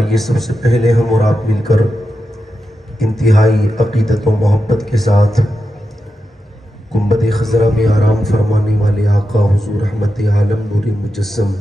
आइए सबसे पहले हम और आप मिलकर इंतहाई अक़ीदत व मोहब्बत के साथ गुंबद खज़रा में आराम फरमाने वाले आका हुज़ूर रहमत आलम नूर मुजस्सम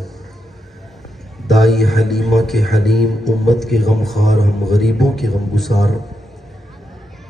दाई हलीमा के हलीम उम्मत के गमखार हम गरीबों के गमगुसार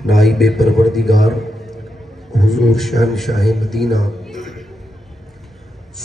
नाइब परवरदिगार हुज़ूर शहनशाह मदीना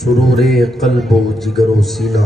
सुरूर क़ल्ब व जिगर व सीना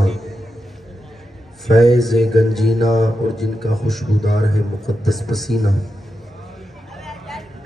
फैज़ गंजीना और जिनका खुशबूदार है मुक़द्दस पसीना,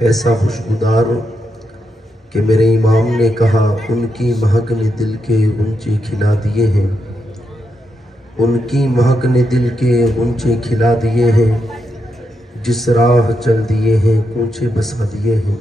ऐसा खुशबूदार कि मेरे इमाम ने कहा उनकी महक ने दिल के ऊंचे खिला दिए हैं, उनकी महक ने दिल के ऊंचे खिला दिए हैं, जिस राह चल दिए हैं कूचे बसा दिए हैं।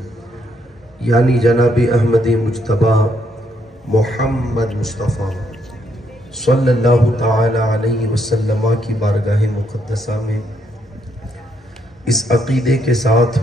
यानी जनाब अहमद मुज्तबा मोहम्मद मुस्तफ़ा सल्लल्लाहु ताला अलैहि वसल्लम की बारगाह मुक़द्दसा में इस अक़ीदे के साथ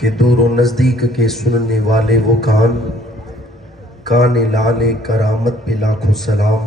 कि दूर व नज़दीक के सुनने वाले वो कान लाले करामत पे लाखों सलाम,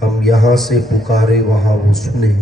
हम यहाँ से पुकारे वहाँ वो सुने,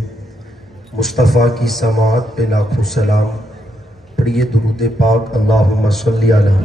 मुस्तफ़ा की समाअत पे लाखों सलाम। पढ़िए दुरूद पाक अल्लाहुम्मा सल्ली अला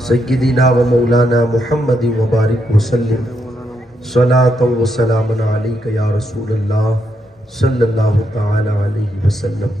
सय्यिदिना व मौलाना मुहम्मद व बारिक वसल्लिम सलातन व सलामन अलैका या रसूल अल्लाह सल्लल्लाहु ताला अलैहि वसल्लम।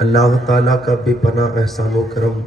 अल्लाह ताला का बेपनाह एहसान व करम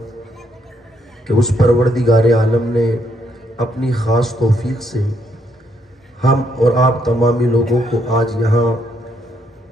कि उस परवरदिगार आलम ने अपनी ख़ास तौफीक से हम और आप तमामी लोगों को आज यहाँ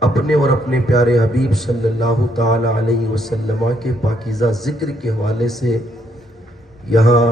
अपने और अपने प्यारे हबीब सल्लल्लाहु ताला अलैहि वसल्लम के पाकीज़ा ज़िक्र के हवाले से यहाँ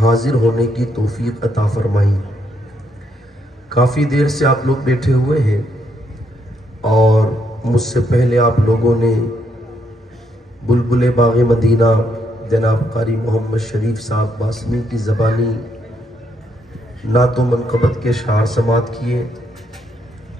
हाजिर होने की तौफीक अता फरमाई। काफ़ी देर से आप लोग बैठे हुए हैं और मुझसे पहले आप लोगों ने बुलबुल बाग़ मदीना जनाब कारी मोहम्मद शरीफ साहब बासमी की ज़बानी नातो मनक़बत के शार समात किए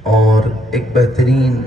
और एक बेहतरीन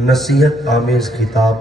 नसीहत आमेज़ खिताब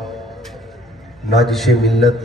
नाजिश मिल्लत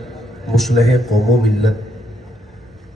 मुस्लह कौमो मिल्लत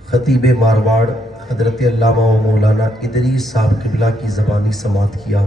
ख़तीब मारवाड़ हज़रत अल्लामा व मौलाना इदरीस साहब क़िबला की ज़बानी समात किया।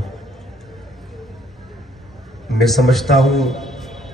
मैं समझता हूँ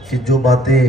कि जो बातें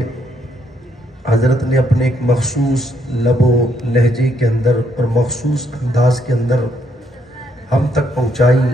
हज़रत ने अपने एक मखसूस लबो लहजे के अंदर और मखसूस अंदाज के अंदर हम तक पहुँचाई,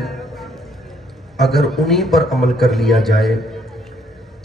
अगर उन्हीं पर अमल कर लिया जाए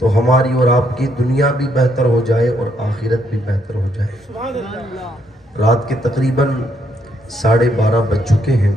तो हमारी और आपकी दुनिया भी बेहतर हो जाए और आखिरत भी बेहतर हो जाए। रात के तकरीबन 12:30 बज चुके हैं।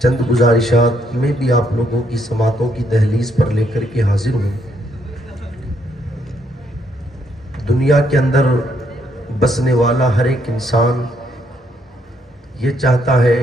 चंद गुजारिशात में भी आप लोगों की समातों की दहलीज पर लेकर के हाजिर हूँ। दुनिया के अंदर बसने वाला हर एक इंसान ये चाहता है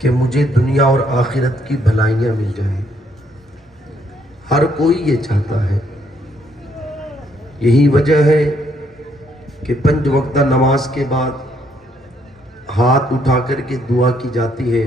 कि मुझे दुनिया और आखिरत की भलाइयाँ मिल जाएं। हर कोई ये चाहता है। यही वजह है कि 5 वक्ता नमाज के बाद हाथ उठा कर के दुआ की जाती है,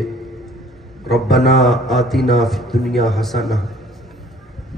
रब्बना आतिना फिद दुनिया हसना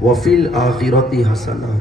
व फिल आखिरती हसना।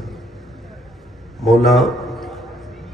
मौला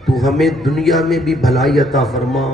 तू हमें दुनिया में भी भलाई अता फरमा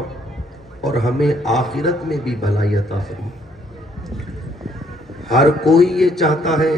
और हमें आखिरत में भी भलाई अता फरमा। हर कोई ये चाहता है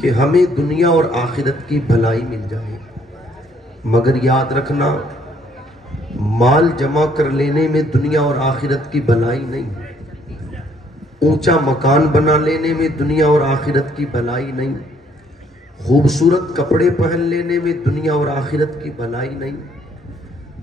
कि हमें दुनिया और आखिरत की भलाई मिल जाए, मगर याद रखना माल जमा कर लेने में दुनिया और आखिरत की भलाई नहीं, ऊंचा मकान बना लेने में दुनिया और आखिरत की भलाई नहीं, खूबसूरत कपड़े पहन लेने में दुनिया और आखिरत की भलाई नहीं,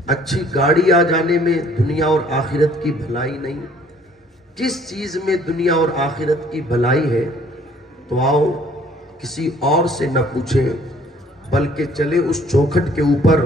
अच्छी गाड़ी आ जाने में दुनिया और आखिरत की भलाई नहीं। जिस चीज़ में दुनिया और आखिरत की भलाई है तो आओ किसी और से न पूछें, बल्कि चले उस चौखट के ऊपर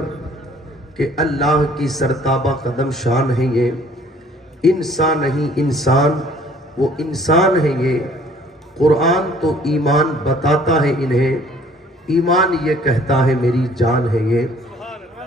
कि अल्लाह की सरताबा कदम शान है ये, इंसान नहीं इंसान वो इंसान है ये। कुरान तो ईमान बताता है इन्हें, ईमान ये कहता है मेरी जान है ये।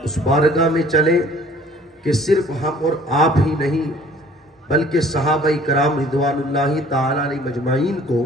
उस बारगाह में चले कि सिर्फ हम और आप ही नहीं बल्कि सहाबाई कराम रिदवानुल्लाहि ताला अलैहि मजमाइन को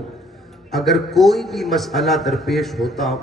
अगर कोई भी मसला दरपेश होता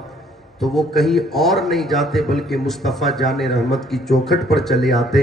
तो वो कहीं और नहीं जाते बल्कि मुस्तफ़ा जाने रहमत की चौखट पर चले आते।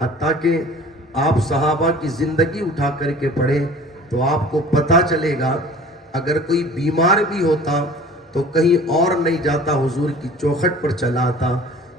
हत्ता कि आप सहाबा की ज़िंदगी उठा करके पढ़े तो आपको पता चलेगा अगर कोई बीमार भी होता तो कहीं और नहीं जाता, हुजूर की चौखट पर चला आता।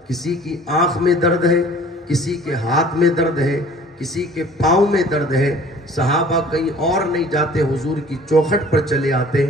किसी की आंख में दर्द है, किसी के हाथ में दर्द है, किसी के पाँव में दर्द है, सहाबा कहीं और नहीं जाते, हुजूर की चौखट पर चले आते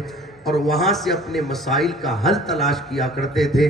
और वहाँ से अपने मसाइल का हल तलाश किया करते थे।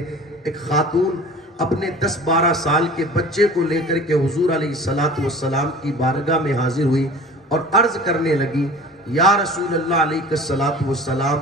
एक खातून अपने 10-12 साल के बच्चे को लेकर के हुजूर अलैहिस्सलातु वस्सलाम की बारगाह में हाजिर हुई और अर्ज करने लगी, या रसूल अल्लाह अलैहिस्सलातु वस्सलाम,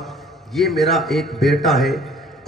ये मेरा एक बेटा है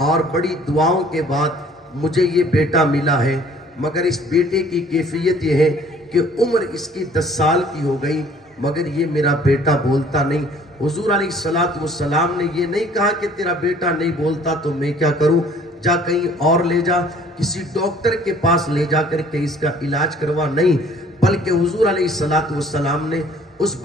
और बड़ी दुआओं के बाद मुझे ये बेटा मिला है, मगर इस बेटे की कैफियत ये है कि उम्र इसकी 10 साल की हो गई, मगर ये मेरा बेटा बोलता नहीं। हुजूर अलैहिस्सलातु वस्सलाम ने ये नहीं कहा कि तेरा बेटा नहीं बोलता तो मैं क्या करूं, जा कहीं और ले जा, किसी डॉक्टर के पास ले जा करके इसका इलाज करवा, नहीं, बल्कि हुजूर अलैहिस्सलातु वस्सलाम ने उस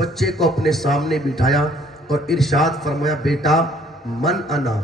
बच्चे को अपने सामने बिठाया और इरशाद फरमाया, बेटा मन अना,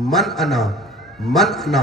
मन अना, मन अना,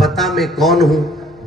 बता मैं कौन हूँ,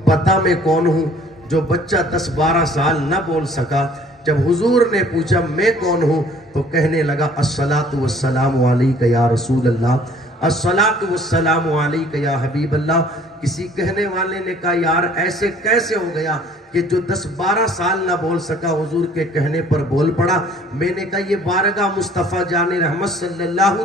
बता मैं कौन हूँ। जो बच्चा 10-12 साल न बोल सका, जब हुजूर ने पूछा मैं कौन हूँ तो कहने लगा, अस्सलातु वस्सलामु अलैका या रसूल अल्लाह, अस्सलातु वस्सलामु अलैका या हबीब अल्लाह। किसी कहने वाले ने कहा, यार ऐसे कैसे हो गया कि जो 10-12 साल ना बोल सका हुजूर के कहने पर बोल पड़ा। मैंने कहा, ये बारगाह मुस्तफ़ा जाने रहमत सल्लल्लाहु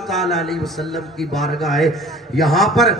ताला अलैहि वसल्लम की बारगाह है, यहाँ पर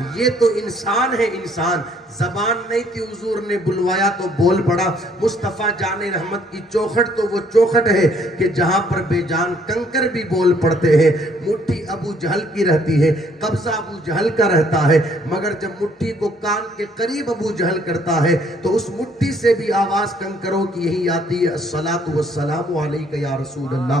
ये तो इंसान है, इंसान, जबान नहीं थी, हुजूर ने बुलवाया तो बोल पड़ा। मुस्तफ़ा जाने रहमत की चौखट तो वो चौखट है कि जहाँ पर बेजान कंकर भी बोल पड़ते हैं। मुट्ठी अबू जहल की रहती है, कब्जा अबू जहल का रहता है, मगर जब मुट्ठी को कान के करीब अबू जहल करता है तो उस मुट्ठी से भी आवाज कंकरों की यही आती है, अस्सलातु वस्सलामु अलैका या रसूल अल्लाह।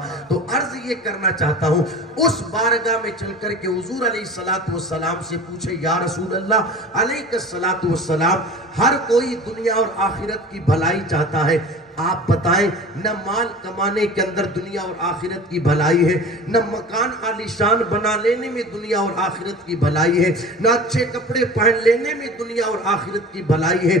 तो अर्ज ये करना चाहता हूँ, उस बारगाह में चल कर के हुजूर अलैहिस्सलातु वस्सलाम से पूछे, या रसूल अल्लाह अलैहिस्सलातु वस्सलाम, हर कोई दुनिया और आखिरत की भलाई चाहता है, आप बताएं, न माल कमाने के अंदर दुनिया और आखिरत की भलाई है, न मकान आलीशान बना लेने में दुनिया और आखिरत की भलाई है, न अच्छे कपड़े पहन लेने में दुनिया और आखिरत की भलाई है,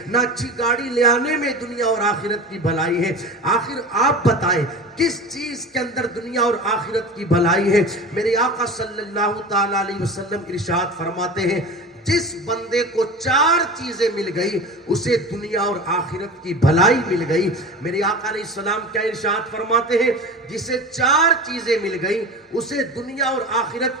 न अच्छी गाड़ी ले आने में दुनिया और आखिरत की भलाई है। आखिर आप बताएं किस चीज के अंदर दुनिया और आखिरत की भलाई है। मेरे आका सल्लल्लाहु ताला अलैहि वसल्लम इरशाद फरमाते हैं, जिस बंदे को 4 चीजें मिल गई उसे दुनिया और आखिरत की भलाई मिल गई। मेरे आका अलैहिस्सलाम क्या इरशाद फरमाते हैं, जिसे 4 चीजें मिल गई उसे दुनिया और आखिरत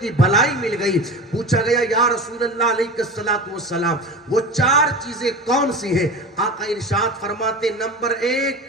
की भलाई मिल गई। पूछा गया, या रसूल अल्लाह अलैहिस्सलातु वस्सलाम, वो 4 चीजें कौन सी हैं? आका इरशाद फरमाते, नंबर 1,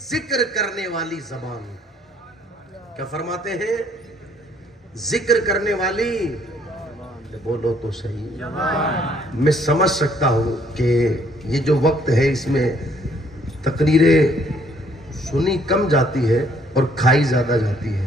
जिक्र करने वाली जबान। क्या फरमाते हैं? जिक्र करने वाली, बोलो तो सही। मैं समझ सकता हूँ कि ये जो वक्त है इसमें तकरीरें सुनी कम जाती है और खाई ज़्यादा जाती है।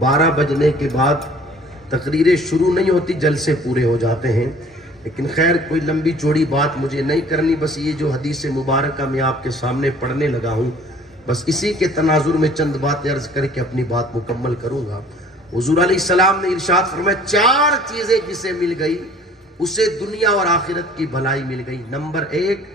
12 बजने के बाद तकरीरें शुरू नहीं होती, जलसे पूरे हो जाते हैं। लेकिन खैर, कोई लंबी चौड़ी बात मुझे नहीं करनी, बस ये जो हदीस मुबारक मैं आपके सामने पढ़ने लगा हूँ, बस इसी के तनाजुर में चंद बातें अर्ज करके अपनी बात मुकम्मल करूँगा। हुजूर अलैहिस्सलाम ने इरशाद फरमाया, 4 चीजें जिसे मिल गई उसे दुनिया और आखिरत की भलाई मिल गई। नंबर 1,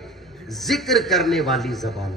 जिक्र करने वाली जबान।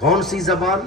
कौन सी जबान?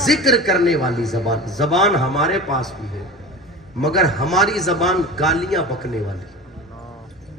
जिक्र करने वाली जबान। जबान हमारे पास भी है, मगर हमारी जबान गालियां बकने वाली,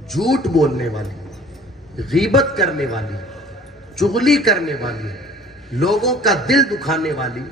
झूठ बोलने वाली, गीबत करने वाली, चुगली करने वाली, लोगों का दिल दुखाने वाली,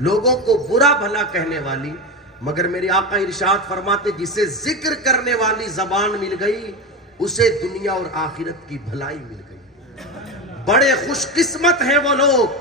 लोगों को बुरा भला कहने वाली। मगर मेरे आका इरशाद फरमाते, जिसे जिक्र करने वाली जबान मिल गई उसे दुनिया और आखिरत की भलाई मिल गई। बड़े खुशकिस्मत हैं वो लोग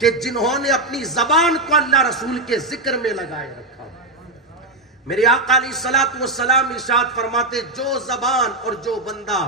कि जिन्होंने अपनी जबान को अल्लाह रसूल के जिक्र में लगाए रखा। मेरे आका अलैहिस्सलातु वस्सलाम इरशाद फरमाते, जो जबान और जो बंदा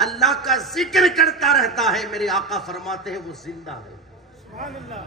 अल्लाह का जिक्र करता रहता है, मेरे आका फरमाते हैं वो जिंदा है।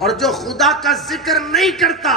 और जो खुदा का जिक्र नहीं करता,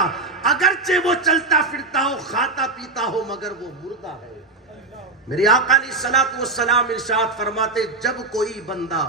अगरचे वो चलता फिरता हो, खाता पीता हो, मगर वो मुर्दा है। मेरे आका अलैहिस्सलातु वस्सलाम इरशाद फरमाते, जब कोई बंदा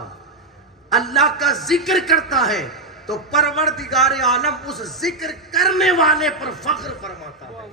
अल्लाह का जिक्र करता है तो परवरदिगार आलम उस जिक्र करने वाले पर फख्र फरमाता है।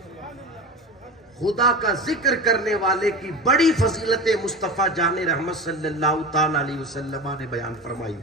खुदा का जिक्र करने वाले की बड़ी फजीलत मुस्तफ़ा जाने रहमत सल्लल्लाहु ताला अलैहि वसल्लम ने बयान फरमाई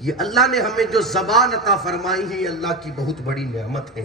ये अल्लाह ने हमें जो ज़बान अता फरमाई है, ये अल्लाह की बहुत बड़ी नेमत है।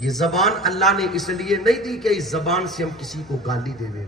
ये ज़बान अल्लाह ने इसलिए नहीं दी कि इस ज़बान से हम किसी को गाली देवे।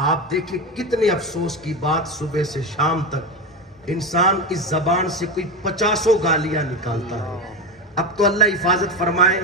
आप देखिए कितने अफसोस की बात, सुबह से शाम तक इंसान इस ज़बान से कोई 50 गालियां निकालता है। अब तो अल्लाह हिफाजत फरमाए,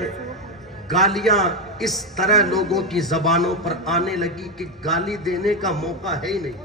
गालियां इस तरह लोगों की ज़बानों पर आने लगी कि गाली देने का मौका है ही नहीं।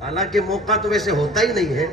हालांकि मौका तो वैसे होता ही नहीं है,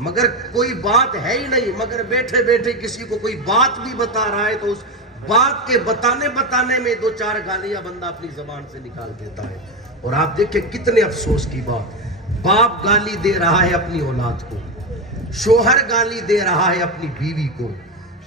मगर कोई बात है ही नहीं, मगर बैठे बैठे किसी को कोई बात भी बता रहा है तो उस बात के बताने में 2-4 गालियां बंदा अपनी ज़बान से निकाल देता है। और आप देखिए कितने अफसोस की बात, बाप गाली दे रहा है अपनी औलाद को, शोहर गाली दे रहा है अपनी बीवी को,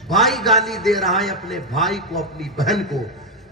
भाई गाली दे रहा है अपने भाई को, अपनी बहन को,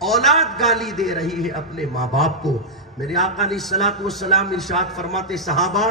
औलाद गाली दे रही है अपने माँ बाप को। मेरे आका अलैहिस्सलातु वस्सलाम इरशाद फरमाते, सहाबा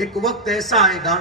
एक वक्त ऐसा आएगा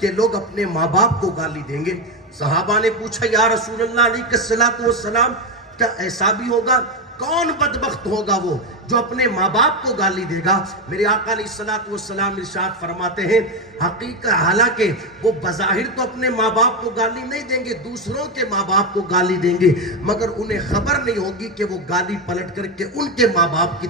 कि लोग अपने माँ बाप को गाली देंगे। सहाबा ने पूछा, या रसूल अल्लाह अलैहिस्सलातु वस्सलाम, क्या ऐसा भी होगा? कौन बदबख्त होगा वो जो अपने माँ बाप को गाली देगा? मेरे आका अलैहिस्सलातु वस्सलाम इरशाद फरमाते हैं, हकीकत हालांकि वो बज़ाहिर तो अपने माँ बाप को गाली नहीं देंगे, दूसरों के माँ बाप को गाली देंगे, मगर उन्हें खबर नहीं होगी कि वो गाली पलट करके उनके माँ बाप की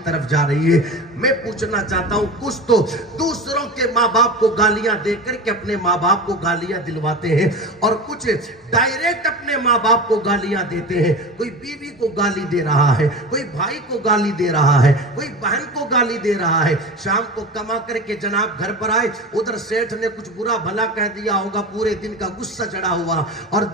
तरफ जा रही है। मैं पूछना चाहता हूँ, कुछ तो दूसरों के माँ बाप को गालियां दे करके अपने माँ बाप को गालियां दिलवाते हैं, और कुछ डायरेक्ट अपने माँ बाप को गालियां देते हैं। कोई बीवी को गाली दे रहा है, कोई भाई को गाली दे रहा है, कोई बहन को गाली दे रहा है। शाम को कमा करके जनाब घर पर आए, उधर सेठ ने कुछ बुरा भला कह दिया होगा, पूरे दिन का गुस्सा चढ़ा हुआ, और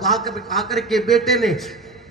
आकर के बेटे ने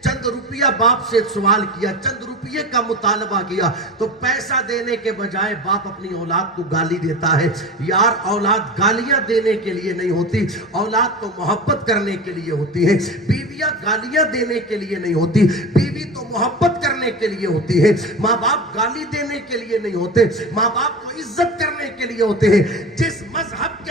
चंद रुपया बाप से सवाल किया, चंद रुपये का मुतालबा किया, तो पैसा देने के बजाय बाप अपनी औलाद को गाली देता है। यार, औलाद गालियां देने के लिए नहीं होती, औलाद तो मोहब्बत करने के लिए होती है। बीवियां गालियां देने के लिए नहीं होती, बीवी तो मोहब्बत करने के लिए होती है। माँ बाप गाली देने के लिए नहीं होते, माँ बाप तो इज्जत करने के लिए होते हैं। जिस मजहब के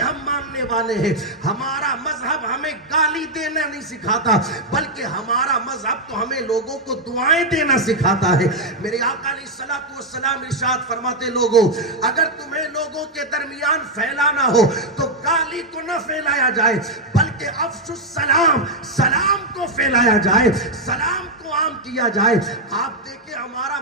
हम मानने वाले हैं, हमारा मजहब हमें गाली देना नहीं सिखाता, बल्कि हमारा मजहब तो हमें लोगों को दुआएं देना सिखाता है। मेरे आका अलैहिस्सलातु वस्सलाम इरशाद फरमाते, लोगों अगर तुम्हें लोगों के दरमियान फैलाना हो तो गाली को न फैलाया जाए, बल्कि अफशुस सलाम, सलाम को फैलाया जाए, सलाम को आम किया जाए। आप देखिए, हमारा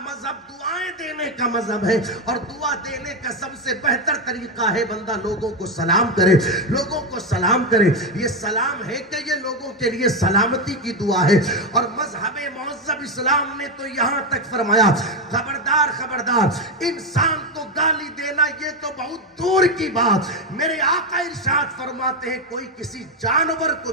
मजहब दुआएं देने का मजहब है, और दुआ देने का सबसे बेहतर तरीका है बंदा लोगों को सलाम करे, लोगों को सलाम करे। ये सलाम है कि ये लोगों के लिए सलामती की दुआ है। और मजहबे मुअज़्ज़ब इस्लाम ने तो यहां तक फरमाया, खबरदार खबरदार, इंसान को गाली देना ये तो बहुत दूर की बात। मेरे आका इरशाद फरमाते हैं, कोई किसी जानवर को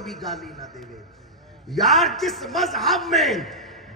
भी गाली ना देवे। यार, जिस मजहब में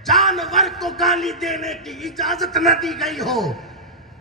जानवर को गाली देने की इजाजत न दी गई हो,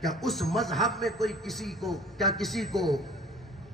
क्या उस मजहब में कोई किसी को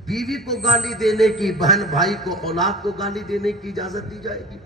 बीवी को गाली देने की, बहन भाई को, औलाद को गाली देने की इजाजत दी जाएगी?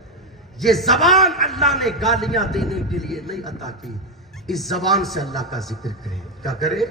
ये जबान अल्लाह ने गालियां देने के लिए नहीं अता की। इस जबान से अल्लाह का जिक्र करे। क्या करे?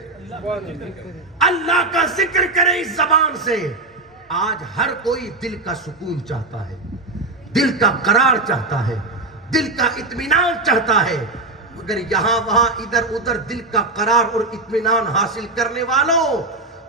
अल्लाह का जिक्र करे इस जबान से। आज हर कोई दिल का सुकून चाहता है, दिल का करार चाहता है, दिल का इत्मीनान चाहता है, मगर यहां वहां इधर उधर दिल का करार और इत्मीनान हासिल करने वालों,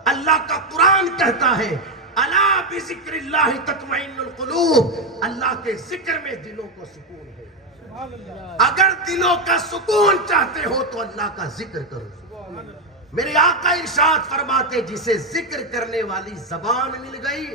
अल्लाह का कुरान कहता है, अला बिज़िक्रिल्लाहि तत्मइन्नुल कुलूब, अल्लाह के जिक्र में दिलों को सुकून है। अगर दिलों का सुकून चाहते हो तो अल्लाह का जिक्र करो। मेरे आका इरशाद फरमाते, जिसे जिक्र करने वाली जबान मिल गई,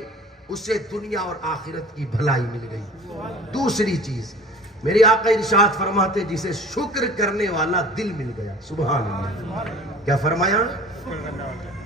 उसे दुनिया और आखिरत की भलाई मिल गई। दूसरी चीज, मेरे आका इरशाद फरमाते, जिसे शुक्र करने वाला दिल मिल गया। सुभान अल्लाह। क्या फरमाया?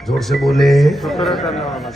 जोर से बोले,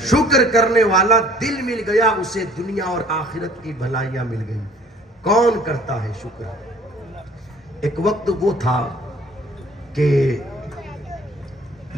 शुक्र करने वाला दिल मिल गया, उसे दुनिया और आखिरत की भलाइयां मिल गई। कौन करता है शुक्र? एक वक्त वो था कि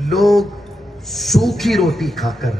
लोग सूखी रोटी खाकर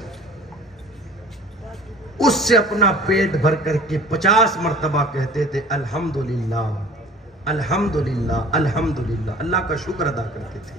उससे अपना पेट भर करके 50 मर्तबा कहते थे, अल्हम्दुलिल्लाह अल्हम्दुलिल्लाह अल्हम्दुलिल्लाह, अल्लाह का शुक्र अदा करते थे।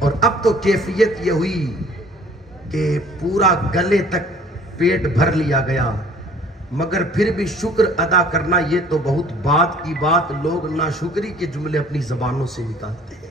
और अब तो कैफियत ये हुई कि पूरा गले तक पेट भर लिया गया, मगर फिर भी शुक्र अदा करना ये तो बहुत बात की बात, लोग नाशुक्री के जुमले अपनी जबानों से निकालते हैं,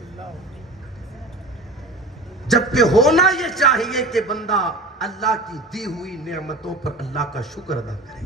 जबकि होना ये चाहिए कि बंदा अल्लाह की दी हुई नेमतों पर अल्लाह का शुक्र अदा करे।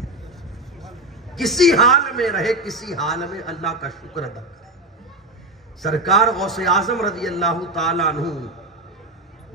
किसी हाल में रहे, किसी हाल में अल्लाह का शुक्र अदा करे। सरकार गौसे आजम रज़ी अल्लाह ताला अन्हु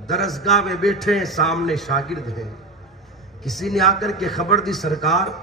दरसगाह में बैठे हैं, सामने शागिर्द हैं। किसी ने आकर के खबर दी, सरकार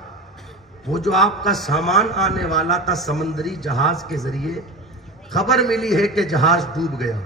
वो जो आपका सामान आने वाला था समंदरी जहाज के जरिए, खबर मिली है कि जहाज डूब गया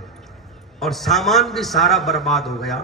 और सामान भी सारा बर्बाद हो गया।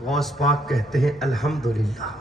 गौस पाक कहते हैं अल्हम्दुलिल्लाह।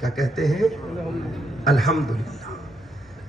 क्या कहते हैं? अल्हम्दुलिल्लाह।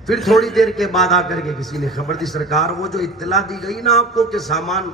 फिर थोड़ी देर के बाद आकर के किसी ने खबर दी, सरकार वो जो इत्तला दी गई ना आपको कि सामान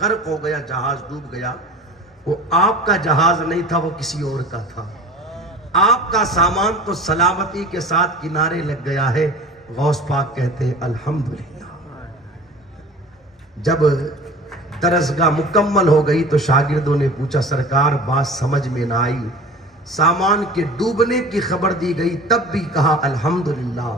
गर्क हो गया, जहाज डूब गया, वो आपका जहाज नहीं था, वो किसी और का था। आपका सामान तो सलामती के साथ किनारे लग गया है। गौस पाक कहते हैं अल्हम्दुलिल्लाह। जब दरसगाह मुकम्मल हो गई तो शागिर्दों ने पूछा, सरकार बात समझ में ना आई, सामान के डूबने की खबर दी गई तब भी कहा अल्हम्दुलिल्लाह,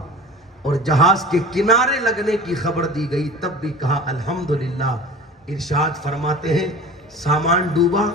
और जहाज के किनारे लगने की खबर दी गई तब भी कहा अल्हम्दुलिल्लाह। इरशाद फरमाते हैं सामान डूबा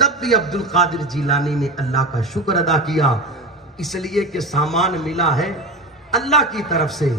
तब भी अब्दुल कादिर जिलानी ने अल्लाह का शुक्र अदा किया, इसलिए कि सामान मिला है अल्लाह की तरफ से,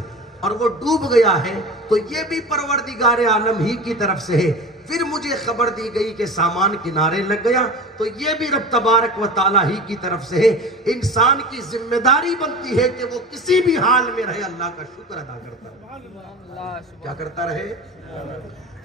और वो डूब गया है तो ये भी परवरदिगार आलम ही की तरफ से है। फिर मुझे खबर दी गई कि सामान किनारे लग गया तो ये भी रब तबारक व ताला ही की तरफ से है। इंसान की जिम्मेदारी बनती है कि वो किसी भी हाल में रहे अल्लाह का शुक्र अदा करता रहे। क्या करता रहे?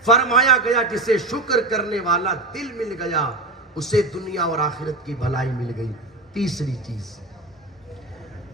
फरमाया गया जिसे शुक्र करने वाला दिल मिल गया उसे दुनिया और आखिरत की भलाई मिल गई। तीसरी चीज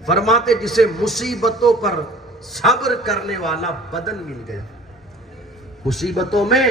फरमाते जिसे मुसीबतों पर सब्र करने वाला बदन मिल गया, मुसीबतों में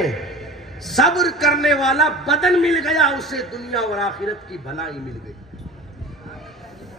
सब्र करने वाला बदन मिल गया, उसे दुनिया और आखिरत की भलाई मिल गई।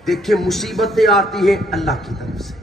देखिए मुसीबतें आती हैं अल्लाह की तरफ से,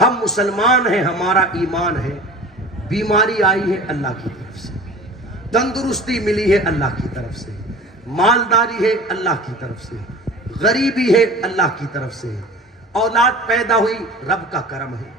हम मुसलमान हैं, हमारा ईमान है, बीमारी आई है अल्लाह की तरफ से, तंदुरुस्ती मिली है अल्लाह की तरफ से, मालदारी है अल्लाह की तरफ से, गरीबी है अल्लाह की तरफ से, औलाद पैदा हुई रब का करम है,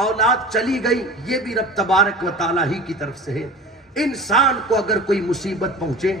औलाद चली गई ये भी रब तबारक व ताला ही की तरफ से है। इंसान को अगर कोई मुसीबत पहुंचे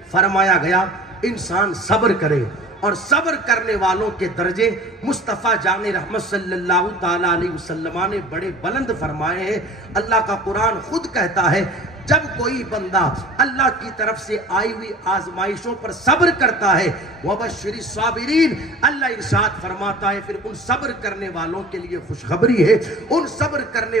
फरमाया गया इंसान सब्र करे, और सब्र करने वालों के दर्जे मुस्तफ़ा जाने रहमत सल्लल्लाहु ताला अलैहि वसल्लम ने बड़े बुलंद फरमाए हैं। अल्लाह का कुरान खुद कहता है जब कोई बंदा अल्लाह की तरफ से आई हुई आजमाइशों पर सब्र करता है वबश्शिरी साबिरीन, अल्लाह इरशाद फरमाता है फिर उन सब्र करने वालों के लिए खुशखबरी है, उन सब्र करने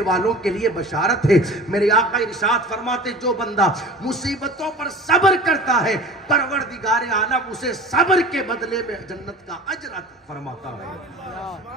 वालों के लिए बशारत है। मेरे आका इरशाद फरमाते जो बंदा मुसीबतों पर सब्र करता है परवरदिगार आलम उसे सब्र के बदले में जन्नत का अजर फरमाता है।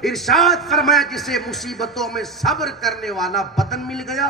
इरशाद फरमाया जिसे मुसीबतों में सब्र करने वाला बदन मिल गया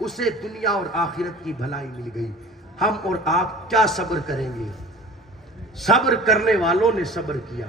उसे दुनिया और आखिरत की भलाई मिल गई। हम और आप क्या सब्र करेंगे? सब्र करने वालों ने सब्र किया,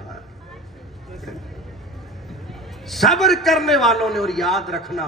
सब्र करने वालों ने, और याद रखना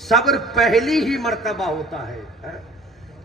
सब्र पहली ही मर्तबा होता है।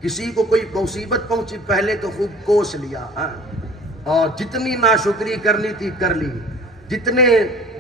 किसी को कोई मुसीबत पहुंची पहले तो खूब कोस लिया और जितनी नाशुक्री करनी थी कर ली, जितने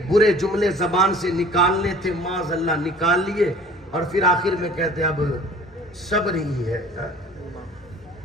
बुरे जुमले जबान से निकालने थे माज़अल्लाह निकाल लिए, और फिर आखिर में कहते अब सब्र ही है,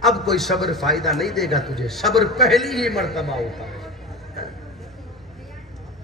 अब कोई सब्र फायदा नहीं देगा तुझे, सब्र पहली ही मर्तबा होता है।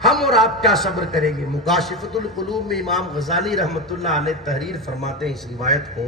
हम और आप क्या सब्र करेंगे? मुकाशिफतुल कुलूब में इमाम गजाली रहमतुल्लाह अलैह तहरीर फरमाते हैं इस रिवायत को,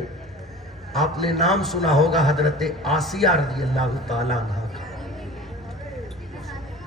आपने नाम सुना होगा हजरत आसिया रज़ी अल्लाह ताला अन्हा का,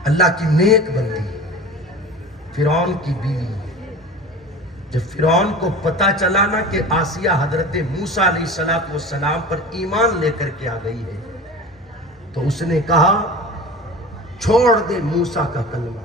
अल्लाह की नेक बंदी, फिरौन की बीवी। जब फिरौन को पता चला ना कि आसिया हजरत मूसा अलैहिस्सलातु वस्सलाम पर ईमान लेकर के आ गई है तो उसने कहा छोड़ दे मूसा का कलमा,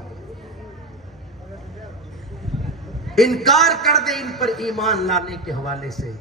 इनकार कर दे इन पर ईमान लाने के हवाले से।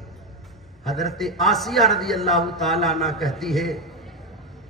हजरत आसिया रज़ी अल्लाह ताला अन्हा कहती है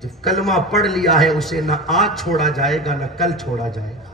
जब कलमा पढ़ लिया है उसे ना आज छोड़ा जाएगा ना कल छोड़ा जाएगा।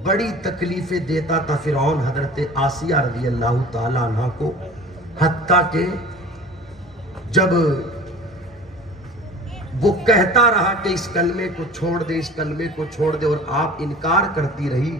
बड़ी तकलीफें देता था फिरौन हजरत आसिया रज़ी अल्लाह ताला अन्हा को, हत्ता के जब वो कहता रहा कि इस कलमे को छोड़ दे, इस कलमे को छोड़ दे, और आप इनकार करती रही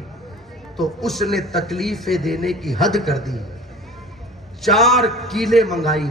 तो उसने तकलीफें देने की हद कर दी। 4 कीले मंगाई,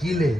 कीले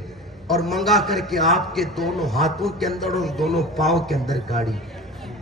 और मंगा करके आपके दोनों हाथों के अंदर और दोनों पांव के अंदर गाड़ी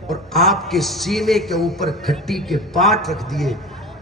और आपके सीने के ऊपर खट्टी के पाट रख दिए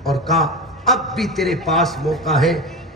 और कहा अब भी तेरे पास मौका है,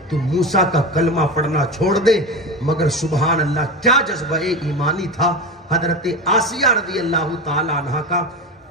तू मूसा का कलमा पढ़ना छोड़ दे। मगर सुभान अल्लाह, क्या जज्बा ईमानी था हजरत आसिया रज़ी अल्लाह ताला अन्हा का।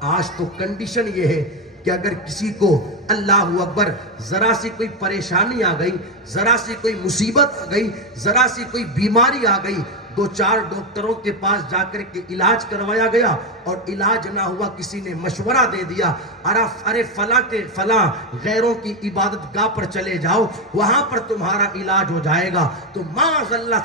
आज तो कंडीशन ये है कि अगर किसी को अल्लाह अकबर जरा सी कोई परेशानी आ गई, जरा सी कोई मुसीबत आ गई, जरा सी कोई बीमारी आ गई, 2-4 डॉक्टरों के पास जाकर के इलाज करवाया गया और इलाज ना हुआ, किसी ने मशवरा दे दिया, अरे फला के फला गैरों की इबादत गाह पर चले जाओ, वहां पर तुम्हारा इलाज हो जाएगा। तो माज़अल्लाह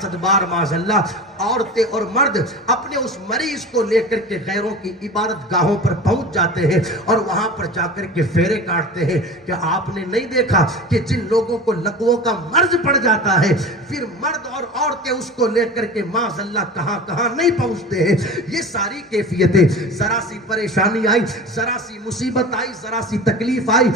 सदबार माज़अल्लाह, औरतें और मर्द अपने उस मरीज को लेकर के गैरों की इबादत गाहों पर पहुंच जाते हैं और वहां पर जाकर के फेरे काटते हैं। क्या आपने नहीं देखा कि जिन लोगों को लकवों का मर्ज पड़ जाता है, फिर मर्द और औरतें उसको लेकर के माज़अल्लाह कहां कहां नहीं पहुंचते हैं। ये सारी कैफियतें, जरा सी परेशानी आई, जरा सी मुसीबत आई, जरा सी तकलीफ आई,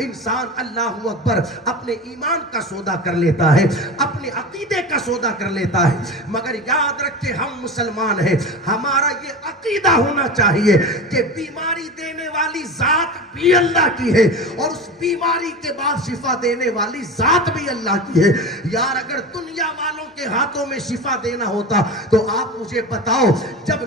इंसान अल्लाहू अकबर अपने ईमान का सौदा कर लेता है, अपने अकीदे का सौदा कर लेता है। मगर याद रखे, हम मुसलमान हैं, हमारा ये अकीदा होना चाहिए कि बीमारी देने वाली जात भी अल्लाह की है और उस बीमारी के बाद शिफा देने वाली जात भी अल्लाह की है। यार अगर दुनिया वालों के हाथों में शिफा देना होता तो आप मुझे बताओ, जब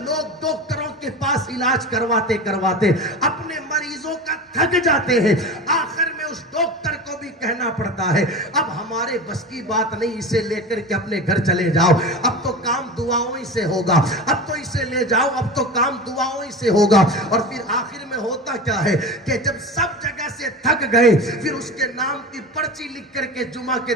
लोग डॉक्टरों के पास इलाज करवाते करवाते अपने मरीजों का थक जाते हैं, आखिर में उस डॉक्टर को भी कहना पड़ता है अब हमारे बस की बात नहीं, इसे लेकर के अपने घर चले जाओ, अब तो काम दुआओं ही से होगा, अब तो इसे ले जाओ, अब तो काम दुआओं ही से होगा। और फिर आखिर में होता क्या है कि जब सब जगह से थक गए, फिर उसके नाम की पर्ची लिख करके जुमा के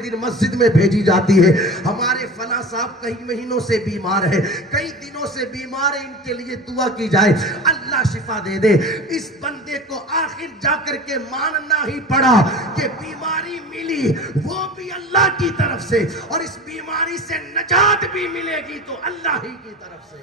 दिन मस्जिद में भेजी जाती है, हमारे फला साहब कई महीनों से बीमार है, कई दिनों से बीमार है, इनके लिए दुआ की जाए, अल्लाह शिफा दे दे। इस बंदे को आखिर जाकर के मानना ही पड़ा कि बीमारी मिली वो भी अल्लाह की तरफ से और इस बीमारी से नजात भी मिलेगी तो अल्लाह ही की तरफ से।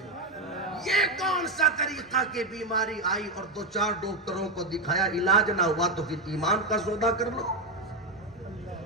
ये कौन सा तरीका के बीमारी आई और 2-4 डॉक्टरों को दिखाया, इलाज ना हुआ तो फिर ईमान का सौदा कर लो,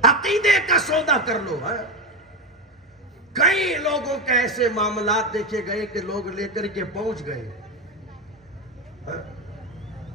अकीदे का सौदा कर लो। है कई लोगों के ऐसे मामलात देखे गए कि लोग लेकर के पहुंच गए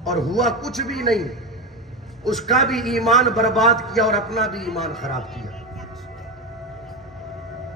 और हुआ कुछ भी नहीं, उसका भी ईमान बर्बाद किया और अपना भी ईमान खराब किया।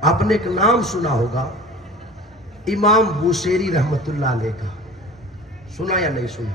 आपने एक नाम सुना होगा, इमाम बुसेरी रहमतुल्लाह अलैह का, सुना या नहीं सुना?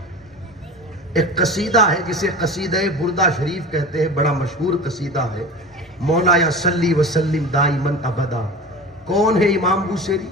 एक कसीदा है जिसे कसीदा बुर्दा शरीफ कहते हैं, बड़ा मशहूर कसीदा है, मौला या सल्ली वसल्लिम दाइमन अबदा। कौन है इमाम बुसेरी?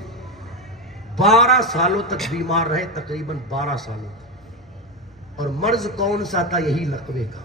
12 सालों तक बीमार रहे, तकरीबन 12 सालों तक। और मर्ज कौन सा था? यही लकवे का।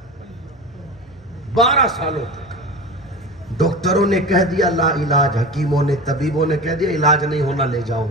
12 सालों तक डॉक्टरों ने कह दिया ला इलाज, हकीमों ने, तबीबों ने कह दिया इलाज नहीं होना, ले जाओ।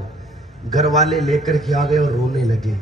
घर वाले लेकर के आ गए और रोने लगे।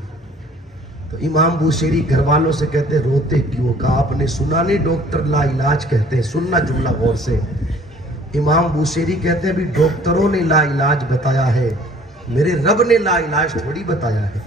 तो इमाम बुसेरी घर वालों से कहते रोते क्यों? कहा आपने सुना नहीं डॉक्टर ला इलाज कहते हैं, सुनना जुमला गौर से। इमाम बुसेरी कहते हैं भी डॉक्टरों ने ला इलाज बताया है, मेरे रब ने ला इलाज थोड़ी बताया है,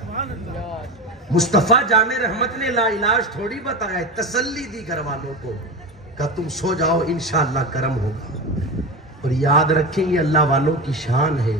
मुस्तफा जाने रहमत ने ला इलाज थोड़ी बताया है। तसल्ली दी घर वालों को, का तुम सो जाओ इंशाअल्लाह करम होगा। और याद रखेंगे अल्लाह वालों की शान है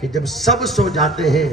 कि जब सब सो जाते हैं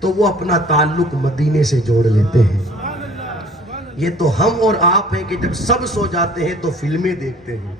तो वो अपना ताल्लुक मदीने से जोड़ लेते हैं। ये तो हम और आप हैं कि जब सब सो जाते हैं तो फिल्में देखते हैं,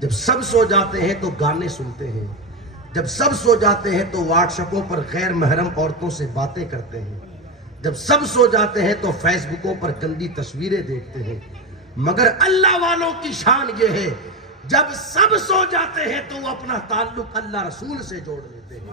जब सब सो जाते हैं तो गाने सुनते हैं, जब सब सो जाते हैं तो व्हाट्सएपों पर गैर महरम औरतों से बातें करते हैं, जब सब सो जाते हैं तो फेसबुकों पर गंदी तस्वीरें देखते हैं। मगर अल्लाह वालों की शान ये है, जब सब सो जाते हैं तो वो अपना ताल्लुक अल्लाह रसूल से जोड़ लेते हैं।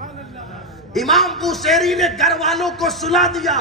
इमाम बुसेरी ने घर वालों को सुला दिया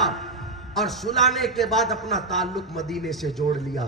और सुलाने के बाद अपना ताल्लुक मदीने से जोड़ लिया,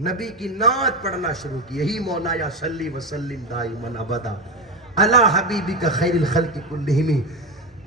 नबी की नात पढ़ना शुरू की, यही मौला या सल्ली वसल्लिम दाइमन अबदा अला हबीबिका खैरिल खल्क़ि कुल्लिहिम।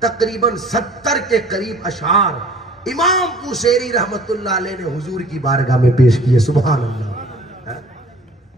तकरीबन 70 के करीब अशार इमाम बुसेरी रहमतुल्लाह अलैह ने हुजूर की बारगाह में पेश किए। सुभान अल्लाह।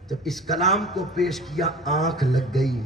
जब इस कलाम को पेश किया आंख लग गई,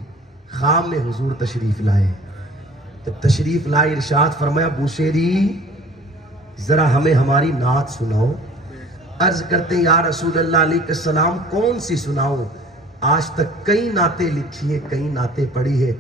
खाम में हुजूर तशरीफ लाए। जब तशरीफ लाए इरशाद फरमाया बुसेरी जरा हमें हमारी नात सुनाओ। अर्ज करते या रसूल अल्लाह अलैहिस्सलाम कौन सी सुनाओ? आज तक कई नाते लिखी है, कई नाते पढ़ी है,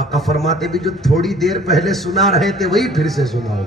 आका फरमाते भी जो थोड़ी देर पहले सुना रहे थे वही फिर से सुनाओ।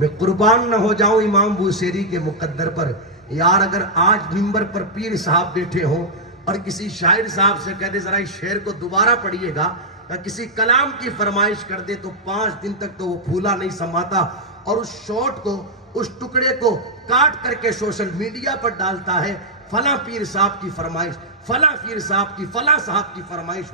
मैं कुर्बान न हो जाऊं इमाम बूसेरी के मुकद्दर पर। यार अगर आज मिंबर पर पीर साहब बैठे हों और किसी शायर साहब से कह दे जरा इस शेर को दोबारा पढ़िएगा या किसी कलाम की फरमाइश कर दे तो 5 दिन तक तो वो फूला नहीं समाता और उस शॉट को, उस टुकड़े को काट करके सोशल मीडिया पर डालता है। फला पीर साहब की फरमाइश, फला पीर साहब की, फला साहब की फरमाइश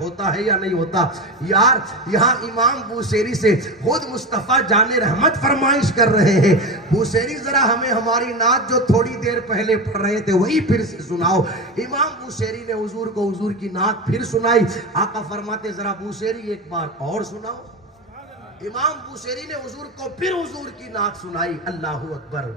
होता है या नहीं होता। यार यहाँ इमाम बूसेरी से खुद मुस्तफ़ा जाने रहमत फरमाइश कर रहे हैं, बूसेरी जरा हमें हमारी नात जो थोड़ी देर पहले पढ़ रहे थे वही फिर से सुनाओ। इमाम बूसेरी ने हुजूर को हुजूर की नात फिर सुनाई। आका फरमाते जरा बूसेरी एक बार और सुनाओ। इमाम बूसेरी ने हुजूर को फिर हुजूर की नात सुनाई। अल्लाहू अकबर।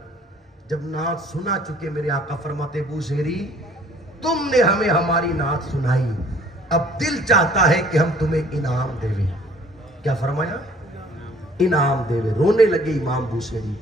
जब नात सुना चुके मेरे आका फरमाते बूसेरी तुमने हमें हमारी नात सुनाई, अब दिल चाहता है कि हम तुम्हें इनाम देवे। क्या फरमाया? इनाम देवे। रोने लगे इमाम बूसेरी।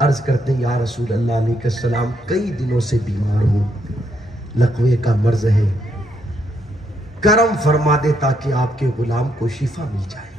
अर्ज करते हैं या रसूल अल्लाह अलैहिस्सलाम कई दिनों से बीमार हूं, लकवे का मर्ज है, करम फरमा दे ताकि आपके गुलाम को शिफा मिल जाए,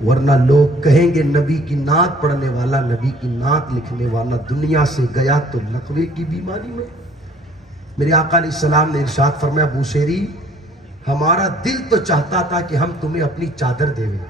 वरना लोग कहेंगे नबी की नात पढ़ने वाला, नबी की नात लिखने वाला दुनिया से गया तो लकवे की बीमारी में। मेरे आका अलैहिस्सलाम ने इरशाद फरमाया बूसेरी हमारा दिल तो चाहता था कि हम तुम्हें अपनी चादर देवें,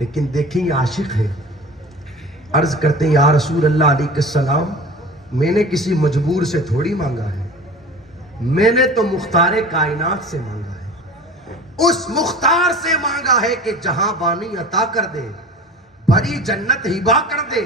लेकिन देखिए आशिक है। अर्ज करते हैं या रसूल अल्लाह अलैहिस्सलाम मैंने किसी मजबूर से थोड़ी मांगा है, मैंने तो मुख्तारे कायनात से मांगा है। उस मुख्तार से मांगा है कि जहां बानी अता कर दे, भरी जन्नत हिबा कर दे।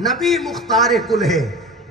नबी मुख्तार कुल है,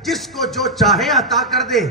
जिसको जो चाहे अता कर दे।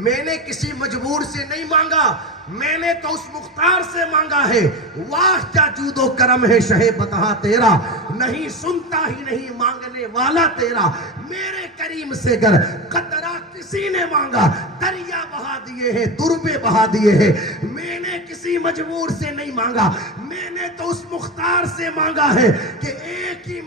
मैंने किसी मजबूर से नहीं मांगा, मैंने तो उस मुख्तार से मांगा है। वाह क्या जूदो करम है शहे बतहा तेरा, नहीं सुनता ही नहीं मांगने वाला तेरा। मेरे करीम से गर कतरा किसी ने मांगा, दरिया बहा दिए हैं, तुरबे बहा दिए हैं। मैंने किसी मजबूर से नहीं मांगा, मैंने तो उस मुख्तार से मांगा है कि एक ही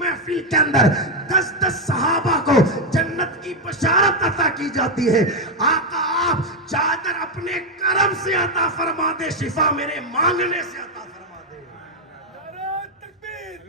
महफिल के अंदर 10-10 सहाबा को जन्नत की बशारत अता की जाती है। आका आप चादर अपने करम से अता फरमा दे, शिफा मेरे मांगने से अता फरमा दे।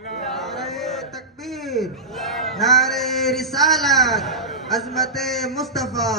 नारे तकबीर, नारे रिसालत, अज़मते मुस्तफा।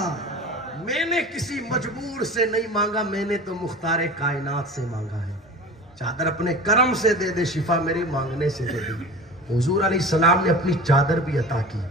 मैंने किसी मजबूर से नहीं मांगा, मैंने तो मुख्तारे कायनात से मांगा है। चादर अपने करम से दे दे, शिफा मेरे मांगने से दे दे। हुजूर अलैहिस्सलाम ने अपनी चादर भी अता की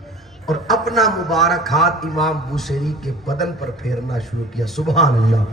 और अपना मुबारक हाथ इमाम बूसेरी के बदन पर फेरना शुरू किया। सुभान अल्लाह।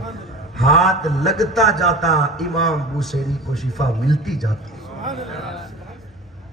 हाथ लगता जाता, इमाम बूसेरी को शिफा मिलती जाती।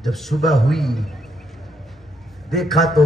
जब सुबह हुई देखा तो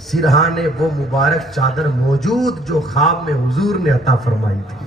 सिरहाने वो मुबारक चादर मौजूद जो ख्वाब में हुजूर ने अता फरमाई थी।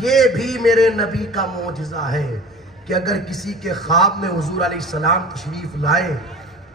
ये भी मेरे नबी का मौजिज़ा है कि अगर किसी के ख्वाब में हुजूर अलैहिस्सलाम तशरीफ लाए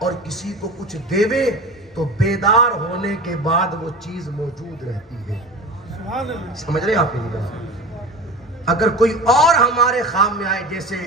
और किसी को कुछ देवे तो बेदार होने के बाद वो चीज मौजूद रहती है। समझ रहे आप मेरी बात? अगर कोई और हमारे ख्वाब में आए, जैसे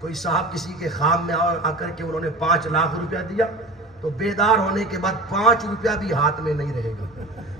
कोई साहब किसी के ख्वाब में आकर के उन्होंने 5 लाख रुपया दिया तो बेदार होने के बाद 5 रुपया भी हाथ में नहीं रहेगा।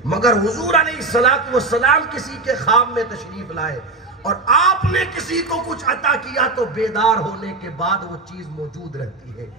मगर हुजूर अलैहिस्सलातु वस्सलाम किसी के ख्वाब में तशरीफ लाए और आपने किसी को कुछ अता किया तो बेदार होने के बाद वो चीज मौजूद रहती है।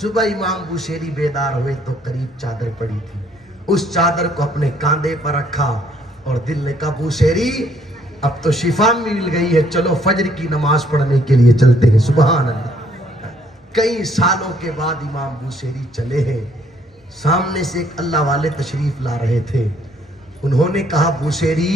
सुबह इमाम बूसेरी बेदार हुए तो करीब चादर पड़ी थी, उस चादर को अपने कांधे पर रखा और दिल ने कहा बूसेरी अब तो शिफा मिल गई है, चलो फजर की नमाज पढ़ने के लिए चलते हैं। सुभान अल्लाह। कई सालों के बाद इमाम बूसेरी चले हैं, सामने से एक अल्लाह वाले तशरीफ ला रहे थे। उन्होंने कहा बूसेरी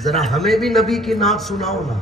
जरा हमें भी नबी की नात सुनाओ ना।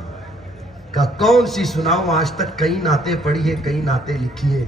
कहा कौन सी सुनाओ, आज तक कई नातें पढ़ी है, कई नातें लिखी है।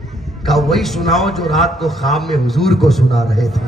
कहा वही सुनाओ जो रात को ख्वाब में हुजूर को सुना रहे थे।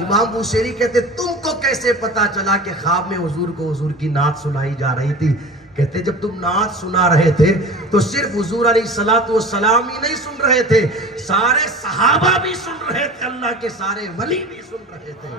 इमाम बूसेरी कहते तुमको कैसे पता चला कि ख्वाब में हुजूर को हुजूर की नात सुनाई जा रही थी? कहते जब तुम नात सुना रहे थे तो सिर्फ हुजूर अलैहिस्सलातु वस्सलाम ही नहीं सुन रहे थे, सारे सहाबा भी सुन रहे थे, अल्लाह के सारे वली भी सुन रहे थे।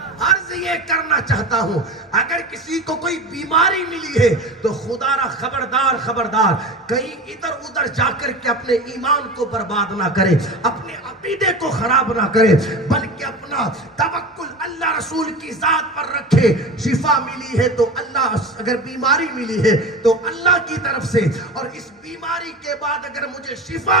अर्ज ये करना चाहता हूं, अगर किसी को कोई बीमारी मिली है तो खुदारा खबरदार खबरदार कहीं इधर उधर जाकर के अपने ईमान को बर्बाद ना करे, अपने अकीदे को खराब ना करे, बल्कि अपना तवक्कुल अल्लाह रसूल की जात पर रखे। शिफा मिली है तो अल्लाह, अगर बीमारी मिली है तो अल्लाह की तरफ से, और इस बीमारी के बाद अगर मुझे शिफा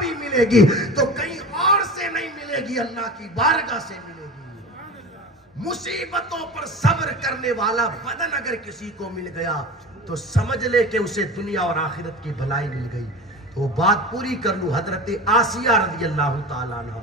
भी मिलेगी तो कहीं और से नहीं मिलेगी, अल्लाह की बारगाह से मिलेगी। मुसीबतों पर सब्र करने वाला बदन अगर किसी को मिल गया तो समझ ले कि उसे दुनिया और आखिरत की भलाई मिल गई। तो बात पूरी कर लूं, हजरत आसिया रज़ी अल्लाह ताला अन्हा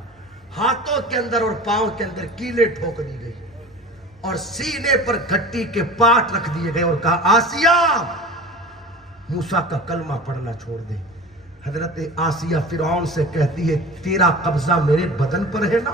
हाथों के अंदर और पांव के अंदर कीले ठोक दी गई और सीने पर घट्टी के पाट रख दिए गए और कहा, आसिया मूसा का कलमा पढ़ना छोड़ दे। हजरत आसिया फिरौन से कहती है, तेरा कब्जा मेरे बदन पर है ना,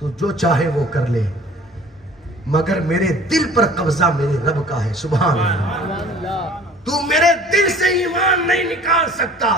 तो जो चाहे वो कर ले, मगर मेरे दिल पर कब्जा मेरे रब का है। सुभान अल्लाह, तू मेरे दिल से ईमान नहीं निकाल सकता।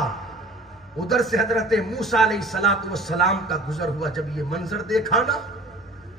उधर से हजरत मूसा अलैहिस्सलातु वस्सलाम का गुजर हुआ। जब ये मंजर देखा ना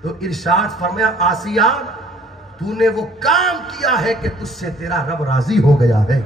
तो इरशाद फरमाया, आसिया तूने वो काम किया है कि तुझसे तेरा रब राजी हो गया है।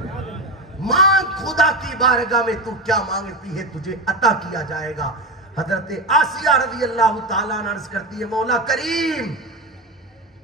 मांग खुदा की बारगाह में, तू क्या मांगती है तुझे अता किया जाएगा। हजरत आसिया रज़ी अल्लाह ताला अन्हा अर्ज करती है, मौला करीम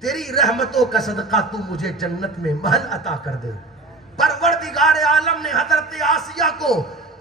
तेरी रहमतों का सदका तू मुझे जन्नत में महल अता कर दे। परवरदिगार आलम ने हजरत आसिया को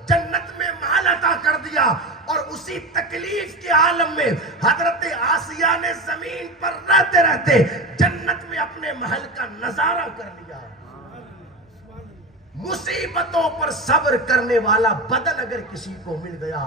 जन्नत में महल अता कर दिया और उसी तकलीफ के आलम में हजरत आसिया ने जमीन पर रहते रहते जन्नत में अपने महल का नजारा कर लिया। मुसीबतों पर सब्र करने वाला बदन अगर किसी को मिल गया,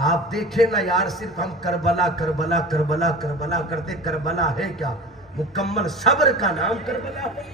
आप देखें ना यार, सिर्फ हम करबला करबला करबला करबला करते, करबला है क्या? मुकम्मल सब्र का नाम करबला है।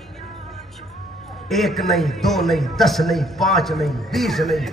एक नहीं, दो नहीं, 10 नहीं, 5 नहीं, 20 नहीं,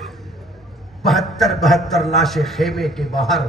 72 लाशें खेमे के बाहर,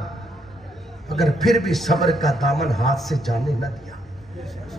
अगर फिर भी सब्र का दामन हाथ से जाने न दिया।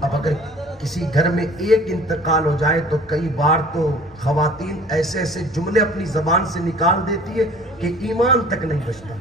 अब अगर किसी घर में एक इंतकाल हो जाए तो कई बार तो खवातीन ऐसे ऐसे जुमले अपनी जबान से निकाल देती है कि ईमान तक नहीं बचता,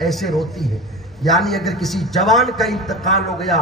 ऐसे रोती है। यानी अगर किसी जवान का इंतकाल हो गया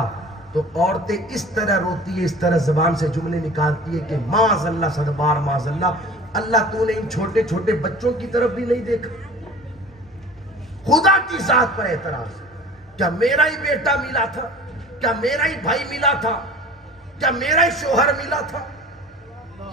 तो औरतें इस तरह रोती है, इस तरह जबान से जुमले निकालती है कि माज़ल्ला सदबार माज़ल्ला, अल्लाह तूने इन छोटे छोटे बच्चों की तरफ भी नहीं देखा। खुदा की जात पर एतराज, क्या मेरा ही बेटा मिला था, क्या मेरा ही भाई मिला था, क्या मेरा ही शोहर मिला था?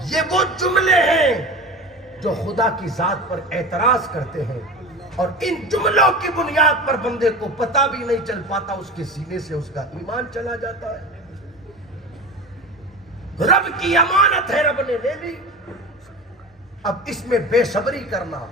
ये वो जुमले हैं जो खुदा की जात पर एतराज करते हैं, और इन जुमलों की बुनियाद पर बंदे को पता भी नहीं चल पाता, उसके सीने से उसका ईमान चला जाता है। रब की अमानत है, रब ने ले ली। अब इसमें बेसब्री करना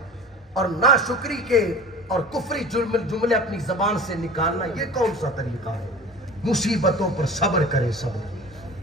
और नाशुक्री के और कुफरी जुमले अपनी जबान से निकालना, ये कौन सा तरीका है? मुसीबतों पर सब्र करे, सब्र।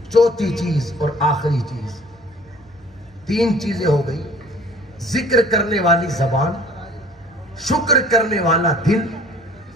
चौथी चीज और आखिरी चीज, 3 चीजें हो गई, जिक्र करने वाली जबान, शुक्र करने वाला दिल,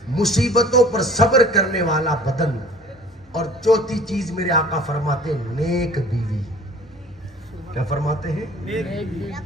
मुसीबतों पर सब्र करने वाला बदन, और चौथी चीज मेरे आका फरमाते नेक बीवी। क्या फरमाते हैं?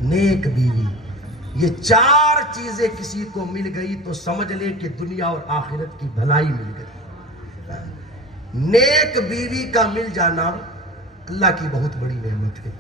नेक बीवी। ये 4 चीजें किसी को मिल गई तो समझ ले कि दुनिया और आखिरत की भलाई मिल गई। नेक बीवी का मिल जाना अल्लाह की बहुत बड़ी नेमत है।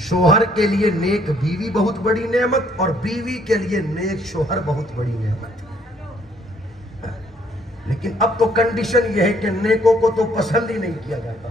शोहर के लिए नेक बीवी बहुत बड़ी नेमत, और बीवी के लिए नेक शोहर बहुत बड़ी नेमत है। लेकिन अब तो कंडीशन यह है कि नेकों को तो पसंद ही नहीं किया जाता।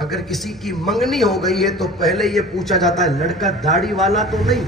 अगर किसी की मंगनी हो गई है तो पहले ये पूछा जाता है, लड़का दाढ़ी वाला तो नहीं,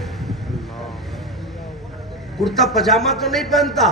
कुर्ता पजामा तो नहीं पहनता,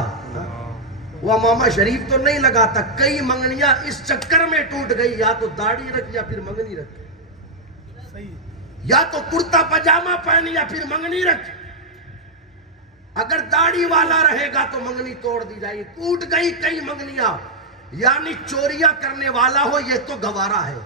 वह मामा शरीफ तो नहीं लगाता। कई मंगनियां इस चक्कर में टूट गई, या तो दाढ़ी रख या फिर मंगनी रख, या तो कुर्ता पजामा पहन या फिर मंगनी रख। अगर दाढ़ी वाला रहेगा तो मंगनी तोड़ दी जाएगी। टूट गई कई मंगनियां। यानी चोरियां करने वाला हो ये तो गवारा है,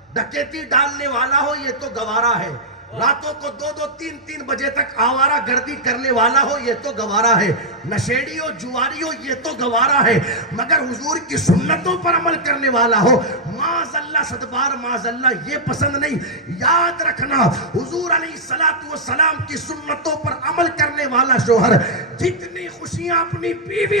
डकैती डालने वाला हो ये तो गवारा है, रातों को 2-2, 3-3 बजे तक आवारा गर्दी करने वाला हो ये तो गवारा है, नशेड़ी हो, जुआरी हो ये तो गवारा है, मगर हुजूर की सुन्नतों पर अमल करने वाला हो माज़अल्लाह, सदबार माज़अल्लाह, ये पसंद नहीं। याद रखना, हुजूर अलैहिस्सलातु वस्सलाम की सुन्नतों पर अमल करने वाला शोहर जितनी खुशियां अपनी बीवी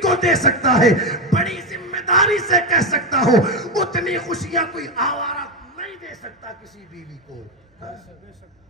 को दे सकता है, बड़ी जिम्मेदारी से कह सकता हो, उतनी खुशियां कोई आवारा नहीं दे सकता किसी बीवी को।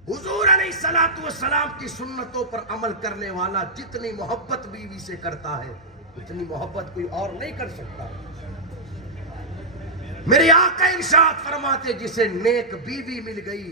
हुजूर अलैहिस्सलातु वस्सलाम की सुन्नतों पर अमल करने वाला जितनी मोहब्बत बीवी से करता है, उतनी मोहब्बत कोई और नहीं कर सकता। मेरे आका इरशाद फरमाते, जिसे नेक बीवी मिल गई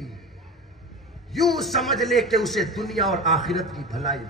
यूं समझ ले कि उसे दुनिया और आखिरत की भलाई।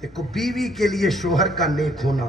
देखो, बीवी के लिए शोहर का नेक होना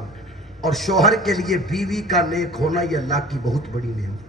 और शोहर के लिए बीवी का नेक होना, यह अल्लाह की बहुत बड़ी नेमत।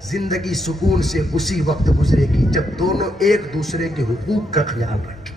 जिंदगी सुकून से उसी वक्त गुजरेगी जब दोनों एक दूसरे के हुकूक का ख्याल रखें।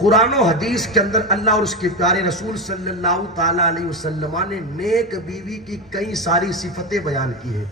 कुरान और हदीस के अंदर अल्लाह और उसके प्यारे रसूल सल्लल्लाहु ताला अलैहि वसल्लम ने नेक बीवी की कई सारी सिफतें बयान की है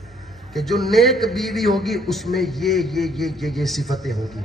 कि जो नेक बीवी होगी उसमें ये सिफतें होगी।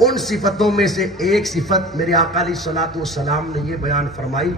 उन सिफतों में से एक सिफत मेरे आका अलैहिस्सलातु वस्सलाम ने ये बयान फरमाई,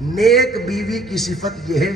नेक बीवी की सिफत यह है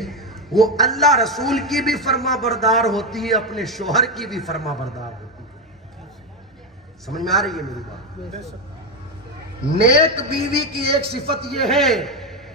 वो अल्लाह रसूल की भी फरमा बरदार होती है, अपने शोहर की भी फरमा बरदार होती है। समझ में आ रही है मेरी बात? नेक बीवी की एक सिफत यह है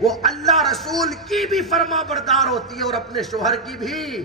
वो अल्लाह रसूल की भी फरमा बरदार होती है और अपने शोहर की भी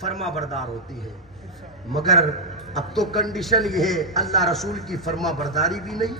फरमा बरदार होती है। मगर अब तो कंडीशन यह है, अल्लाह रसूल की फरमा बरदारी भी नहीं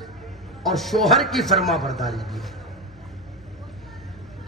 और शोहर की फरमा बरदारी भी नहीं।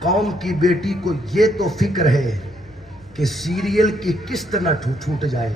कौम की बेटी को ये तो फिक्र है कि सीरियल की किस्त न छूट जाए,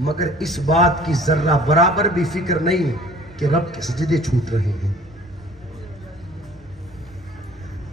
मगर इस बात की जर्रा बराबर भी फिक्र नहीं कि रब के सजदे छूट रहे हैं।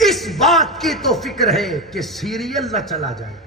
इस बात की तो फिक्र है कि सीरियल न चला जाए,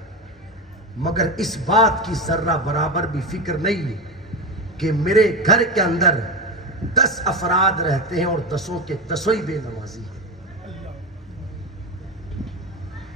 मगर इस बात की जर्रा बराबर भी फिक्र नहीं कि मेरे घर के अंदर 10 अफराद रहते हैं और 10 के 10 ही बेनमाजी हैं।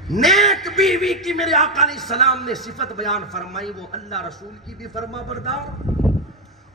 नेक बीवी की मेरे आका अलैहिस्सलाम ने सिफत बयान फरमाई, वो अल्लाह रसूल की भी फरमा बरदार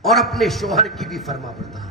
और अपने शोहर की भी फरमा बरदार।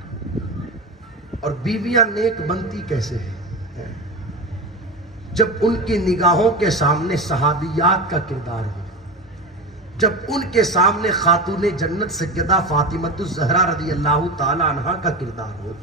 और बीवियां नेक बनती कैसे हैं? जब उनकी निगाहों के सामने सहाबियात का किरदार हो, जब उनके सामने खातूने जन्नत सैयदा फातिमतुज़ ज़हरा रज़ी अल्लाह ताला अन्हा का किरदार हो,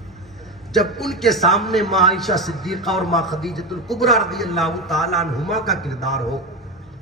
जब उनके सामने माँ आयशा सिद्दीक़ा और माँ खदीजतुल कुबरा रज़ी अल्लाह ताला अन्हुमा का किरदार हो,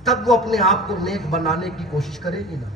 तब वो अपने आप को नेक बनाने की कोशिश करेगी ना।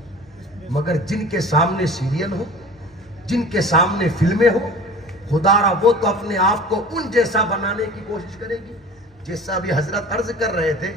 मगर जिनके सामने सीरियल हो, जिनके सामने फिल्में हो, खुदारा वो तो अपने आप को उन जैसा बनाने की कोशिश करेगी। जैसा भी हजरत अर्ज कर रहे थे,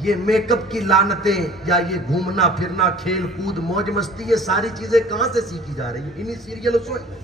ये मेकअप की लानतें या ये घूमना फिरना, खेल कूद, मौज मस्ती, ये सारी चीजें कहाँ से सीखी जा रही है? इन्हीं सीरियलों से।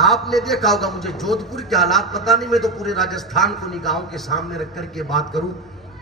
आपने देखा होगा, मुझे जोधपुर के हालात पता नहीं, मैं तो पूरे राजस्थान को निगाहों के सामने रख करके बात करूं।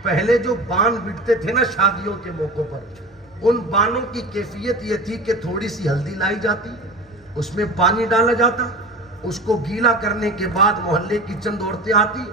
पहले जो बान बिटते थे ना शादियों के मौकों पर, उन बानों की कैफियत ये थी कि थोड़ी सी हल्दी लाई जाती, उसमें पानी डाला जाता, उसको गीला करने के बाद मोहल्ले की चंद औरतें आती,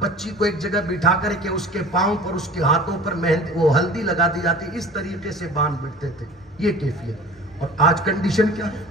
बच्ची को एक जगह बिठा करके उसके पाँव पर, उसके हाथों पर मेहंदी वो हल्दी लगा दी जाती। इस तरीके से बान बिटते थे, ये कैफियत। और आज कंडीशन क्या है?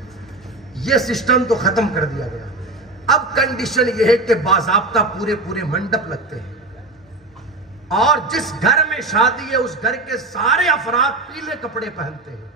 ये सिस्टम तो खत्म कर दिया गया। अब कंडीशन ये है कि बाज़ाब्ता पूरे पूरे मंडप लगते हैं और जिस घर में शादी है उस घर के सारे अफराद पीले कपड़े पहनते हैं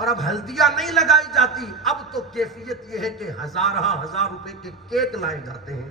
और अब हल्दियां नहीं लगाई जाती। अब तो कैफियत ये है कि हजार रुपए के केक लाए जाते हैं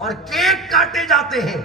और केक काटे जाते हैं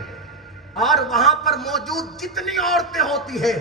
और वहां पर मौजूद जितनी औरतें होती हैं,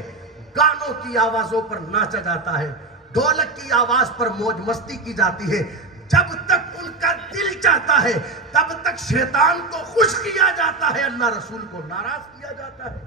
गानों की आवाजों पर नाचा जाता है, ढोलक की आवाज पर मौज मस्ती की जाती है। जब तक उनका दिल चाहता है तब तक शैतान को खुश किया जाता है, अल्लाह रसूल को नाराज किया जाता है।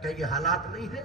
क्या ये हालात नहीं है?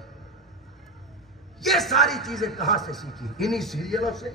ये सारी चीजें कहां से सीखी? इन्हीं सीरियलों से,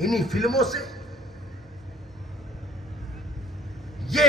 इन्हीं फिल्मों से। ये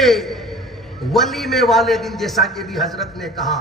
वलीमे वाले दिन, जैसा कि भी हजरत ने कहा,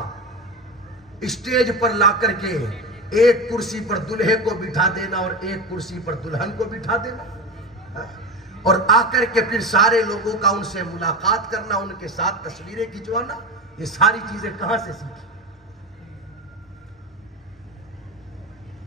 स्टेज पर ला करके एक कुर्सी पर दूल्हे को बिठा देना और एक कुर्सी पर दुल्हन को बिठा देना और आकर के फिर सारे लोगों का उनसे मुलाकात करना, उनके साथ तस्वीरें खिंचवाना, ये सारी चीजें कहां से सीखी?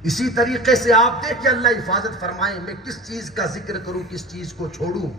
इसी तरीके से आप देखिए, अल्लाह हिफाजत फरमाए, मैं किस चीज का जिक्र करूं, किस चीज को छोड़ूं।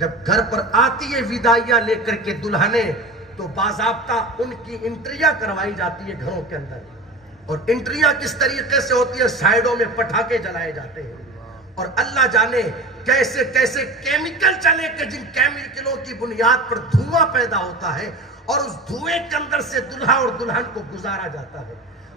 जब घर पर आती है विदाइयां लेकर के दुल्हने, तो बाज़ाब्ता उनकी इंट्रियां करवाई जाती है घरों के अंदर। और इंट्रियां किस तरीके से होती है, साइडों में पटाखे जलाए जाते हैं और अल्लाह जाने कैसे कैसे केमिकल चले कि जिन केमिकलों की बुनियाद पर धुआं पैदा होता है और उस धुएं के अंदर से दुल्हा और दुल्हन को गुजारा जाता है।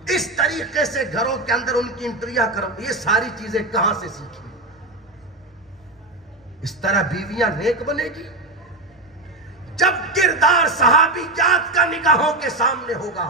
इस तरीके से घरों के अंदर उनकी इंट्रियां करो। ये सारी चीजें कहां से सीखी? इस तरह बीवियां नेक बनेगी जब किरदार सहाबीजात का निगाहों के सामने होगा,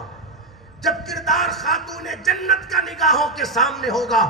जब किरदार खातूने जन्नत का निगाहों के सामने होगा,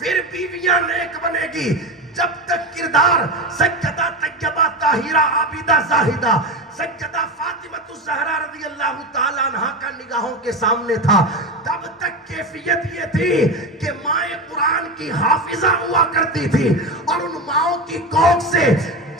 फिर बीवियां नेक बनेगी। जब तक किरदार सज्जदा तय्यबा ताहिरा आबिदा जाहिदा सज्जदा फातिमतु ज़हरा रज़ी अल्लाह ताला अन्हा का निगाहों के सामने था, तब तक कैफियत ये थी कि माए कुरान की हाफिजा हुआ करती थी और उन माओं की कोख से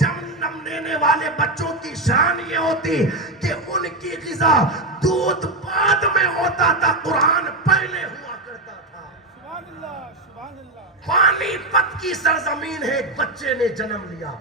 जन्म लेने वाले बच्चों की शान ये होती कि उनकी ग़िज़ा दूध बाद में होता था, कुरान पहले हुआ करता था। सुभान अल्लाह, सुभान अल्लाह। पानीपत की सरजमीन है, एक बच्चे ने जन्म लिया।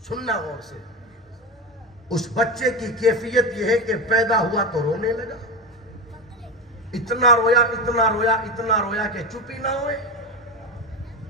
सुनना गौर से, उस बच्चे की कैफियत यह है कि पैदा हुआ तो रोने लगा। इतना रोया, इतना रोया, इतना रोया कि चुप ही ना होए।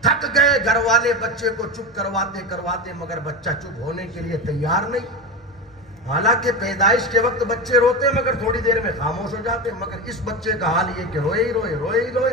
थक गए घर वाले बच्चे को चुप करवाते करवाते, मगर बच्चा चुप होने के लिए तैयार नहीं। हालांकि पैदाइश के वक्त बच्चे रोते मगर थोड़ी देर में खामोश हो जाते, मगर इस बच्चे का हाल ये कि रोए ही रोए, रोए ही रोए।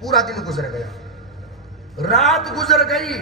पूरा दिन गुजर गया, रात गुजर गई।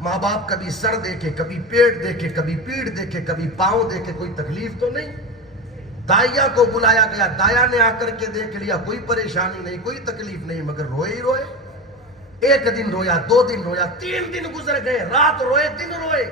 माँ बाप कभी सर देखे, कभी पेट देखे, कभी पीठ देखे, कभी पांव देखे, कोई तकलीफ तो नहीं। दाइया को बुलाया गया, दाया ने आकर के देख लिया, कोई परेशानी नहीं, कोई तकलीफ नहीं, मगर रोए ही रोए। एक दिन रोया, 2 दिन रोया, 3 दिन गुजर गए, रात रोए, दिन रोए।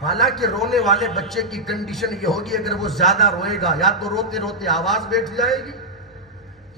हालांकि रोने वाले बच्चे की कंडीशन ये होगी, अगर वो ज्यादा रोएगा या तो रोते रोते आवाज बैठ जाएगी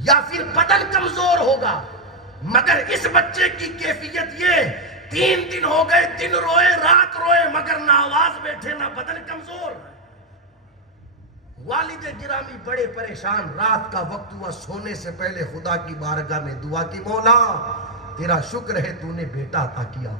या फिर बदन कमजोर होगा। मगर इस बच्चे की कैफियत ये, 3 दिन हो गए, दिन रोए, रात रोए, मगर ना आवाज बैठे ना बदन कमजोर। वालिद गिरामी बड़े परेशान। रात का वक्त हुआ, सोने से पहले खुदा की बारगाह में दुआ की, मौला तेरा शुक्र है तूने बेटा अता किया,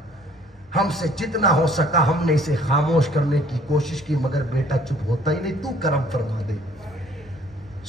हमसे जितना हो सका हमने इसे खामोश करने की कोशिश की, मगर बेटा चुप होता ही नहीं, तू करम फरमा दे।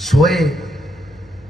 सोए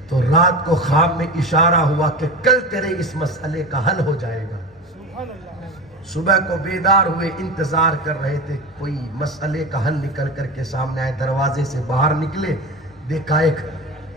तो रात को ख्वाब में इशारा हुआ कि कल तेरे इस मसले का हल हो जाएगा। सुबह को बेदार हुए, इंतजार कर रहे थे कोई मसले का हल निकल करके सामने आए। दरवाजे से बाहर निकले, देखा एक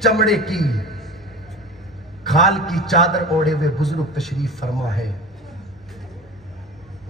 चमड़े की खाल की चादर ओढ़े हुए बुजुर्ग तशरीफ फरमा है।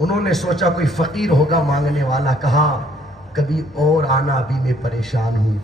उन्होंने सोचा कोई फकीर होगा मांगने वाला, कहा कभी और आना, अभी मैं परेशान हूं।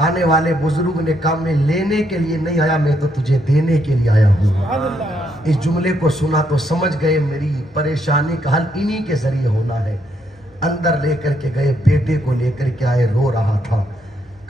आने वाले बुजुर्ग ने कहा मैं लेने के लिए नहीं आया, मैं तो तुझे देने के लिए आया हूं। इस जुमले को सुना तो समझ गए मेरी परेशानी का हल इन्हीं के जरिए होना है। अंदर लेकर के गए, बेटे को लेकर के आए, रो रहा था।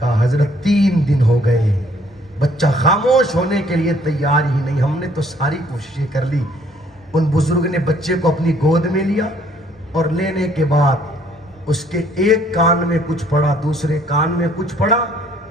कहा हजरत 3 दिन हो गए, बच्चा खामोश होने के लिए तैयार ही नहीं, हमने तो सारी कोशिशें कर ली। उन बुजुर्ग ने बच्चे को अपनी गोद में लिया और लेने के बाद उसके एक कान में कुछ पड़ा, दूसरे कान में कुछ पड़ा,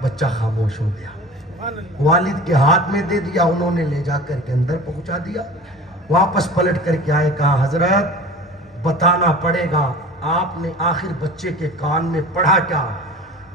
बच्चा खामोश हो गया। वालिद के हाथ में दे दिया, उन्होंने ले जाकर के अंदर पहुंचा दिया। वापस पलट करके आए, कहा हजरत बताना पड़ेगा, आपने आखिर बच्चे के कान में पढ़ा क्या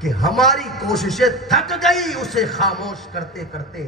कि हमारी कोशिशें थक गई उसे खामोश करते करते,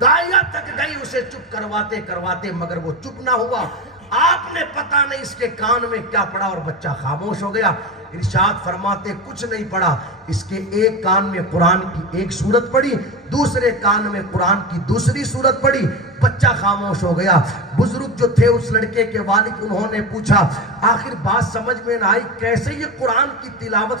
दाया थक गई उसे चुप करवाते करवाते, मगर वो चुप ना हुआ। आपने पता नहीं इसके कान में क्या पड़ा और बच्चा खामोश हो गया। इरशाद फरमाते कुछ नहीं पड़ा, इसके एक कान में कुरान की एक सूरत पड़ी, दूसरे कान में कुरान की दूसरी सूरत पड़ी, बच्चा खामोश हो गया। बुजुर्ग जो थे उस लड़के के वालिद, उन्होंने पूछा आखिर बात समझ में ना आई, कैसे ये कुरान की तिलावत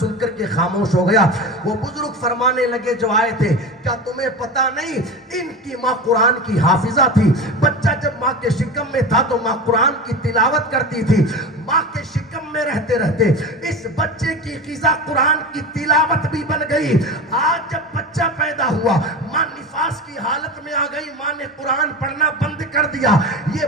सुनकर के खामोश हो गया। वो बुजुर्ग फरमाने लगे जो आए थे, क्या तुम्हें पता नहीं इनकी माँ कुरान की हाफिजा थी। बच्चा जब माँ के शिकम में था तो माँ कुरान की तिलावत करती थी। माँ के शिकम में रहते रहते इस बच्चे की ग़िज़ा कुरान की तिलावत भी बन गई। आज जब बच्चा पैदा हुआ, माँ निफास की हालत में आ गई, माँ ने कुरान पढ़ना बंद कर दिया। ये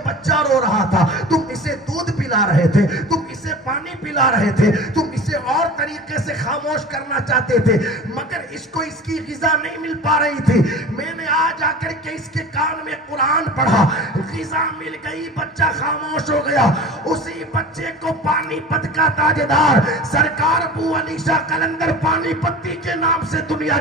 बच्चा रो रहा था, तुम इसे दूध पिला रहे थे, तुम इसे पानी पिला रहे थे, तुम इसे और तरीके से खामोश करना चाहते थे, मगर इसको इसकी ग़िज़ा नहीं मिल पा रही थी। मैंने आज आकर के इसके कान में कुरान पढ़ा, ग़िज़ा मिल गई, बच्चा खामोश हो गया। उसी बच्चे को पानीपत का ताजदार सरकार अबू अली शाह कलंदर पानीपती के नाम से दुनिया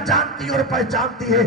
जानती और पहचानती है।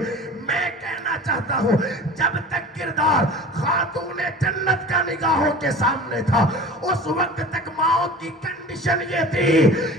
मैं कहना चाहता हूं, जब तक किरदार खातूने जन्नत का निगाहों के सामने था, उस वक्त तक माओ की कंडीशन ये थी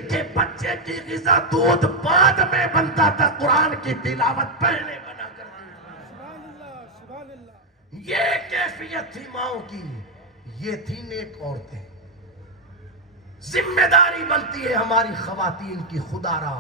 कि बच्चे की ग़िज़ा दूध बाद में बनता था, कुरान की तिलावत पहले बना करती। ये कैफियत थी माओ की, ये थी नेक औरतें। जिम्मेदारी बनती है हमारी ख़वातीन की, खुदारा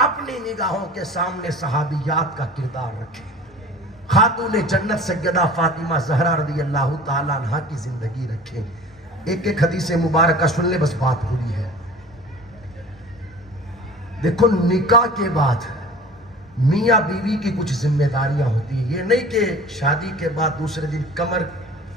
अपनी निगाहों के सामने सहाबियात का किरदार रखे। खातूने जन्नत सैयदा फातिमा ज़हरा रज़ी अल्लाह ताला अन्हा की जिंदगी रखे। एक एक हदीस मुबारक सुन ले, बस बात पूरी है। देखो, निकाह के बाद मियाँ बीवी की कुछ जिम्मेदारियां होती है। ये नहीं कि शादी के बाद दूसरे दिन कमर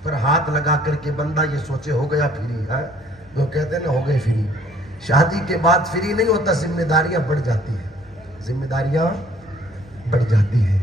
पर हाथ लगा करके बंदा ये सोचे हो गया फ्री है, वो कहते हैं ना हो गए फ्री। शादी के बाद फ्री नहीं होता, जिम्मेदारियां बढ़ जाती है, जिम्मेदारियां बढ़ जाती है।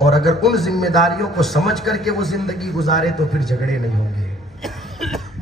और अगर उन जिम्मेदारियों को समझ करके वो जिंदगी गुजारे तो फिर झगड़े नहीं होंगे,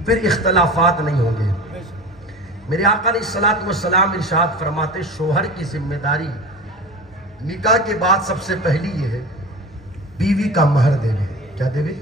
फिर इख्तलाफात नहीं होंगे। मेरे आका अलैहिस्सलातु वस्सलाम इरशाद फरमाते, शोहर की जिम्मेदारी निकाह के बाद सबसे पहली ये है, बीवी का महर देवे। क्या देवे?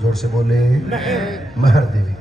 जोर से बोले, महर देवे।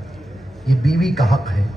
ये बीवी का हक है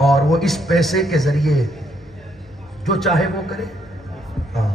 और वो इस पैसे के जरिए जो चाहे वो करे। हाँ,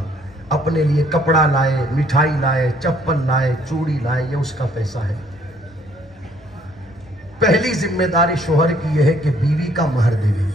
अपने लिए कपड़ा लाए, मिठाई लाए, चप्पल लाए, चूड़ी लाए, ये उसका पैसा है। पहली जिम्मेदारी शोहर की यह है कि बीवी का महर देवे।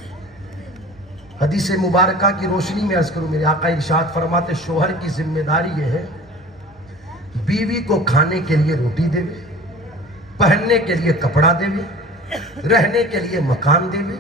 हदीस मुबारका की रोशनी में अर्ज करूं, मेरे आका इरशाद फरमाते, शोहर की जिम्मेदारी यह है बीवी को खाने के लिए रोटी देवे, पहनने के लिए कपड़ा देवे, रहने के लिए मकान देवे।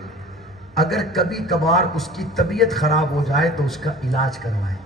अगर कभी कभार उसकी तबीयत खराब हो जाए तो उसका इलाज करवाए।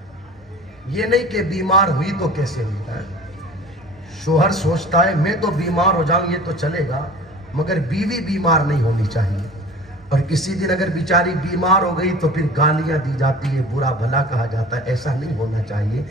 ये नहीं कि बीमार हुई तो कैसे होता है। शोहर सोचता है मैं तो बीमार हो जाऊं ये तो चलेगा, मगर बीवी बीमार नहीं होनी चाहिए। और किसी दिन अगर बेचारी बीमार हो गई तो फिर गालियां दी जाती है, बुरा भला कहा जाता है। ऐसा नहीं होना चाहिए।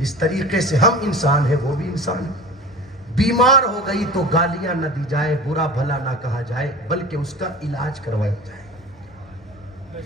इस तरीके से हम इंसान है, वो भी इंसान है। बीमार हो गई तो गालियां न दी जाए, बुरा भला ना कहा जाए, बल्कि उसका इलाज करवाया जाए।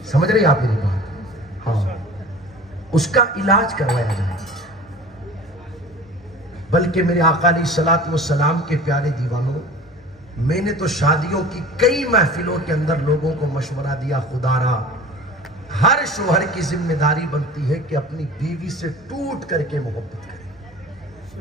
समझ रहे आप मेरी बात? हाँ, उसका इलाज करवाया जाए। बल्कि मेरे आका अलैहिस्सलातु वस्सलाम के प्यारे दीवानों, मैंने तो शादियों की कई महफिलों के अंदर लोगों को मशवरा दिया, खुदारा हर शोहर की जिम्मेदारी बनती है कि अपनी बीवी से टूट करके मोहब्बत करे।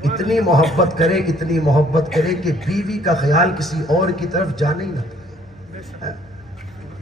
इतनी मोहब्बत करे, इतनी मोहब्बत करे कि बीवी का ख्याल किसी और की तरफ जाने ही ना दे।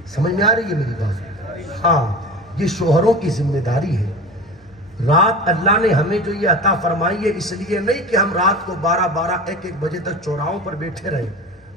समझ में आ रही है मेरी बात? हाँ, ये शोहरों की जिम्मेदारी है। रात अल्लाह ने हमें जो ये अता फरमाई है, इसलिए नहीं कि हम रात को 12-12, 1-1 बजे तक चौराहों पर बैठे रहें,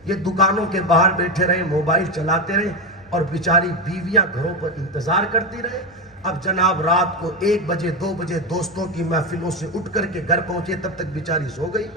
ये दुकानों के बाहर बैठे रहें, मोबाइल चलाते रहें और बेचारी बीवियां घरों पर इंतजार करती रहे। अब जनाब रात को 1 बजे 2 बजे दोस्तों की महफिलों से उठ करके घर पहुंचे, तब तक बेचारी सो गई।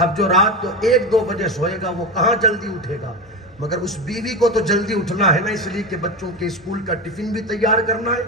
अब जो रात को 1-2 बजे सोएगा वो कहाँ जल्दी उठेगा? मगर उस बीवी को तो जल्दी उठना है ना, इसलिए कि बच्चों के स्कूल का टिफिन भी तैयार करना है,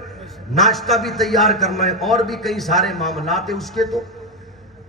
नाश्ता भी तैयार करना है, और भी कई सारे मामलात है उसके। तो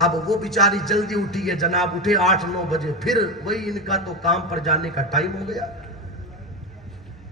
अब वो बेचारी जल्दी उठी है जनाब, उठे 8-9 बजे, फिर वही इनका तो काम पर जाने का टाइम हो गया।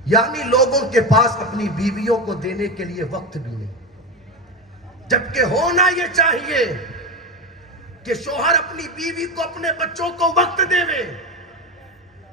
यानी लोगों के पास अपनी बीवियों को देने के लिए वक्त भी नहीं, जबकि होना यह चाहिए कि शौहर अपनी बीवी को, अपने बच्चों को वक्त देवे।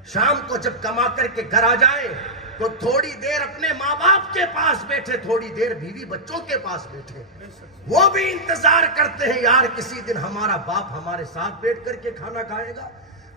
शाम को जब कमा करके घर आ जाए तो थोड़ी देर अपने माँ बाप के पास बैठे, थोड़ी देर बीवी बच्चों के पास बैठे। वो भी इंतजार करते हैं, यार किसी दिन हमारा बाप हमारे साथ बैठ करके खाना खाएगा।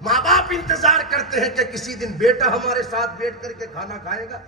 माँ बाप इंतजार करते हैं कि किसी दिन बेटा हमारे साथ बैठ करके खाना खाएगा।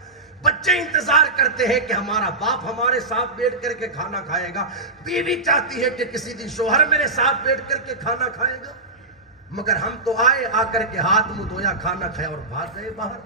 बच्चे इंतजार करते हैं कि हमारा बाप हमारे साथ बैठ करके खाना खाएगा। बीवी चाहती है कि किसी दिन शौहर मेरे साथ बैठ करके खाना खाएगा। मगर हम तो आए, आकर के हाथ मुंह धोया, खाना खाया और भाग गए बाहर।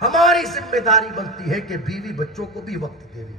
हमारी जिम्मेदारी बनती है कि बीवी बच्चों को भी वक्त देवे,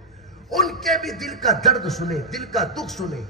उनके भी दिल का दर्द सुने, दिल का दुख सुने।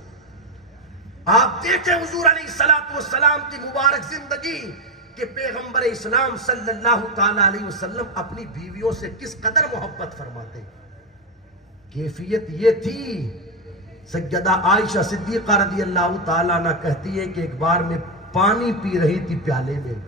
आप देखें हुजूर अलैहिस्सलातु वस्सलाम की मुबारक जिंदगी, कि पैगंबर इस्लाम सल्लल्लाहु ताला अलैहि वसल्लम अपनी बीवियों से किस कदर मोहब्बत फरमाते। कैफियत ये थी, सैयदा आयशा सिद्दीक़ा रज़ियल्लाहु ताला अन्हा कहती है कि एक बार मैं पानी पी रही थी प्याले में,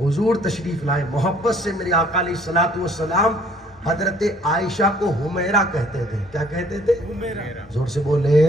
हुजूर तशरीफ लाए, मोहब्बत से मेरे आका अलैहिस्सलातु वस्सलाम हजरत आयशा को हुमैरा कहते थे। क्या कहते थे? हुमैरा। जोर से बोले।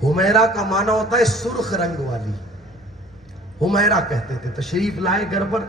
हुमैरा का माना होता है सुर्ख रंग वाली, हुमैरा कहते थे। तशरीफ लाए घर पर,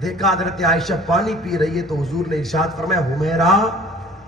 देखा हजरत आयशा पानी पी रही है तो हुजूर ने इरशाद फरमाया, हुमैरा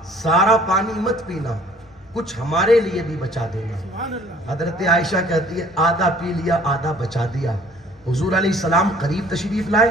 सारा पानी मत पीना, कुछ हमारे लिए भी बचा देना। हजरत आयशा कहती है आधा पी लिया, आधा बचा दिया। हुजूर अलैहिस्सलाम करीब तशरीफ लाए,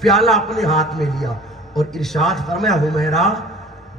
प्याला अपने हाथ में लिया और इरशाद फरमाया, हुमैरा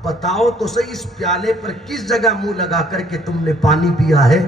बताओ तो सही इस प्याले पर किस जगह मुंह लगा करके तुमने पानी पिया है।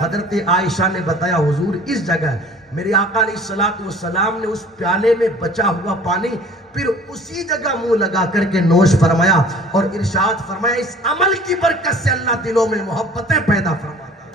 हजरत आयशा ने बताया, हुजूर इस जगह। मेरे आका अलैहिस्सलातु वस्सलाम ने उस प्याले में बचा हुआ पानी फिर उसी जगह मुंह लगा करके नोश फरमाया और इरशाद फरमाया, इस अमल की बरकत से अल्लाह दिलों में मोहब्बतें पैदा फरमाता है।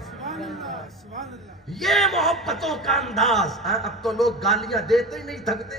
ये मोहब्बतों का अंदाज। अब तो लोग गालियां देते ही नहीं थकते,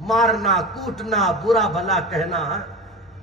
मारना कूटना बुरा भला कहना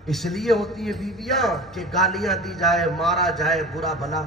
इसलिए होती है बीवियां कि गालियां दी जाए, मारा जाए, बुरा भला।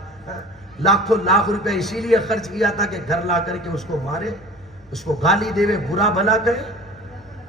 लाखों लाख रुपए इसीलिए खर्च किया था कि घर ला करके उसको मारे, उसको गाली देवे, बुरा भला कहे।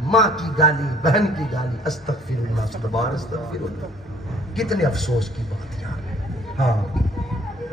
माँ की गाली, बहन की गाली, अस्तगफिरुल्लाह अस्तगफिरुल्लाह अस्तगफिरुल्लाह। कितने अफसोस की बात यार। हाँ,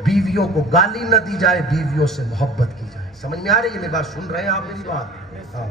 बीवियों को गाली न दी जाए, बीवियों से मोहब्बत की जाए। समझ में आ रही है मेरी बात? सुन रहे हैं आप मेरी बात? हाँ,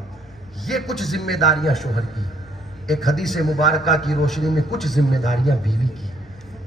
ये कुछ जिम्मेदारियां शोहर की, एक हदीस मुबारका की रोशनी में कुछ जिम्मेदारियां बीवी की।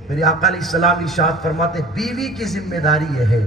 मेरे आका अलैहिस्सलाम इरशाद फरमाते, बीवी की जिम्मेदारी यह है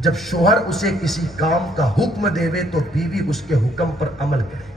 जब शोहर उसे किसी काम का हुक्म देवे तो बीवी उसके हुक्म पर अमल करे,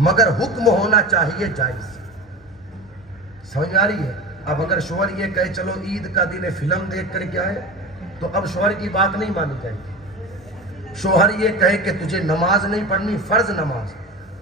मगर हुक्म होना चाहिए जायज। समझ आ रही है? अब अगर शोहर ये कहे चलो ईद का दिन है फिल्म देख करके आए, तो अब शोहर की बात नहीं मानी जाएगी। शोहर ये कहे कि तुझे नमाज नहीं पढ़नी, फर्ज नमाज,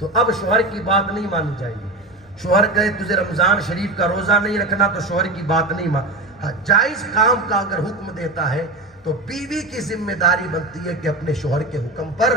तो अब शोहर की बात नहीं मानी जाएगी। शोहर कहे तुझे रमजान शरीफ का रोजा नहीं रखना, तो शोहर की बात नहीं मान। हाँ, जायज काम का अगर हुक्म देता है तो बीवी की जिम्मेदारी बनती है कि अपने शोहर के हुक्म पर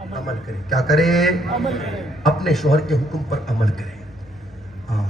अमल करे। क्या करे? अमल करे। अपने शोहर के हुक्म पर अमल करे। हाँ,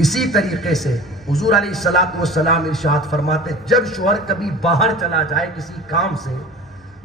इसी तरीके से हुजूर अलैहिस्सलातु वस्सलाम इरशाद फरमाते, जब शोहर कभी बाहर चला जाए किसी काम से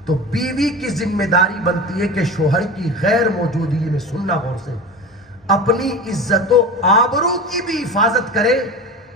तो बीवी की जिम्मेदारी बनती है कि शोहर की गैर मौजूदगी में, सुनना गौर से, अपनी इज्जत आबरू की भी हिफाजत करे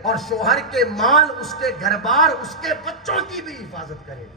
और शोहर के माल, उसके घर बार, उसके बच्चों की भी हिफाजत करे।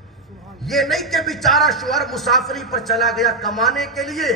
ये नहीं कि बेचारा शोहर मुसाफरी पर चला गया कमाने के लिए,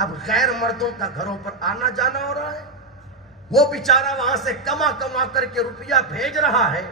अब गैर मर्दों का घरों पर आना जाना हो रहा है, वो बेचारा वहां से कमा कमा करके रुपया भेज रहा है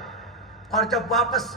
और जब वापस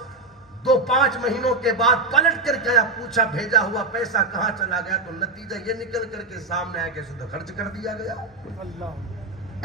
2-5 महीनों के बाद पलट कर गया, पूछा भेजा हुआ पैसा कहां चला गया, तो नतीजा ये निकल करके सामने आया कि तो खर्च कर दिया गया।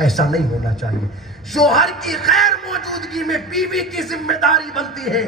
ऐसा नहीं होना चाहिए। शोहर की गैर मौजूदगी में बीवी की जिम्मेदारी बनती है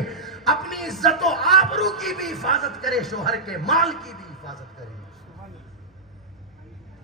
अपनी इज्जत और आबरू की भी हिफाजत करे, शोहर के माल की भी हिफाजत करे।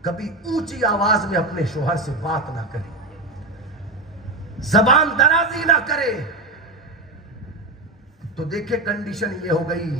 कभी ऊंची आवाज में अपने शोहर से बात ना करे, जबान दराजी ना करे। तो देखे कंडीशन ये हो गई,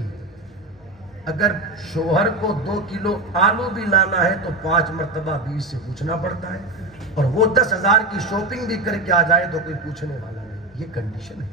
अगर शोहर को 2 किलो आलू भी लाना है तो 5 मरतबा बीवी से पूछना पड़ता है, और वो 10,000 की शॉपिंग भी करके आ जाए तो कोई पूछने वाला नहीं। ये कंडीशन है।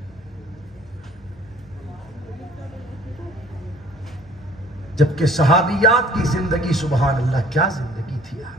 जबकि सहाबियात की जिंदगी, सुभान अल्लाह, क्या जिंदगी थी यार।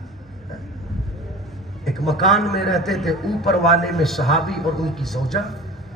एक मकान में रहते थे, ऊपर वाले में सहाबी और उनकी ज़ौजा,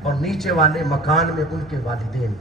और नीचे वाले मकान में उनके वालिदैन।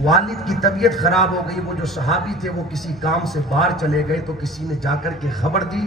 वालिद की तबीयत खराब हो गई, वो जो सहाबी थे वो किसी काम से बाहर चले गए, तो किसी ने जाकर के खबर दी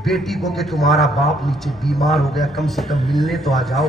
बेटी को कि तुम्हारा बाप नीचे बीमार हो गया, कम से कम मिलने तो आ जाओ।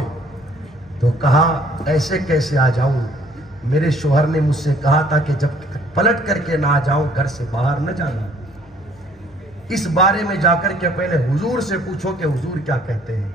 तो कहा ऐसे कैसे आ जाऊं, मेरे शोहर ने मुझसे कहा था कि जब तक पलट करके ना आ जाऊं घर से बाहर न जाना। इस बारे में जाकर के पहले हुजूर से पूछो कि हुजूर क्या कहते हैं।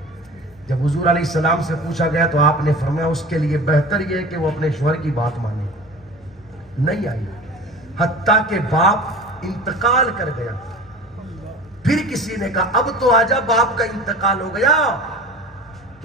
जब हुजूर अलैहिस्सलाम से पूछा गया तो आपने फरमाया उसके लिए बेहतर यह है कि वो अपने शोहर की बात माने। नहीं आई, हत्ता के बाप इंतकाल कर गया। फिर किसी ने कहा अब तो आजा, बाप का इंतकाल हो गया।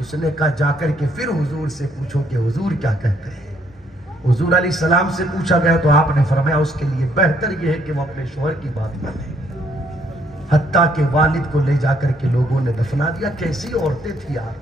उसने कहा जाकर के फिर हुजूर से पूछो कि हुजूर क्या कहते हैं। हुजूर अलैहि सलाम से पूछा गया तो आपने फरमाया उसके लिए बेहतर यह है कि वो अपने शोहर की बात माने। हत्ता के वालिद को ले जाकर के लोगों ने दफना दिया। कैसी औरतें थी यार,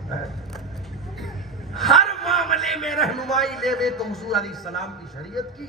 हर मामले में रहनुमाई लेवे तो हुजूर अलैहि सलाम की शरीयत की,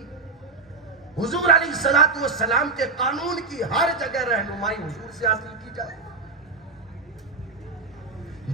हुजूर अलैहि सलातो व सलाम के कानून की हर जगह रहनुमाई हुजूर से हासिल की जाए।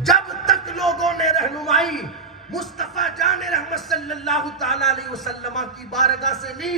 जब तक लोगों ने रहनुमाई मुस्तफा जाने रहमत सल्लल्लाहु ताला अलैहि वसल्लम की बारगाह से ली,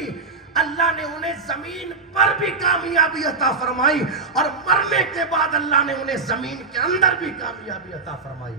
अल्लाह ने उन्हें जमीन पर भी कामयाबी अता फरमाई और मरने के बाद अल्लाह ने उन्हें जमीन के अंदर भी कामयाबी अता फरमाई।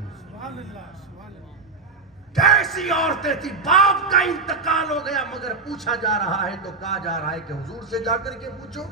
कैसी औरतें थी, बाप का इंतकाल हो गया मगर पूछा जा रहा है तो कहा जा रहा है कि हुजूर से जाकर के पूछो।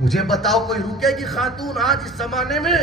मुझे बताओ कोई रुकेगी खातून आज इस जमाने में?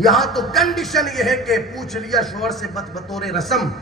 यहां तो कंडीशन यह है कि पूछ लिया शोहर से बतौरे रस्म,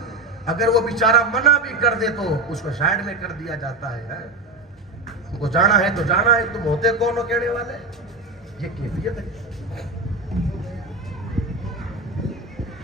अगर वो बेचारा मना भी कर दे तो उसको साइड में कर दिया जाता है। उनको जाना है तो जाना है, तुम होते कौन हो कहने वाले? ये कैफियत है।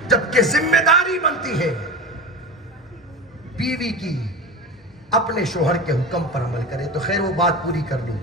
जबकि जिम्मेदारी बनती है बीवी की अपने शोहर के हुक्म पर अमल करे। तो खैर वो बात पूरी कर लूं।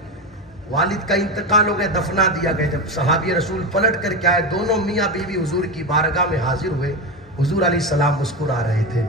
वालिद का इंतकाल हो गया, दफना दिया गया। जब सहाबी रसूल पलट करके आए, दोनों मियाँ बीवी हुजूर की बारगाह में हाजिर हुए। हुजूर अलैहि सलाम मुस्कुरा रहे थे।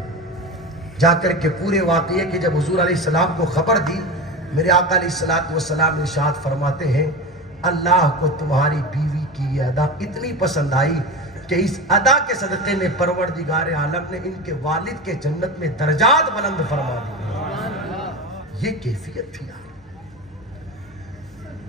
जाकर के पूरे वाक़ये की जब हुजूर अलैहि सलाम को खबर दी, मेरे आका अलैहि सलाम इरशाद फरमाते हैं, अल्लाह को तुम्हारी बीवी की यह अदा इतनी पसंद आई कि इस अदा के सदक़े में परवरदिगार आलम ने इनके वालिद के जन्नत में दर्जात बुलंद फरमा दी। ये कैफियत थी यार।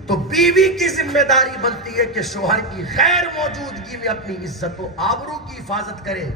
तो बीवी की जिम्मेदारी बनती है कि शोहर की गैर मौजूदगी में अपनी इज्जत व आबरू की हिफाजत करे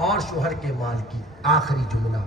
और शोहर के माल की। आखिरी जुमला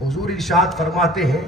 हुजूर इरशाद फरमाते हैं,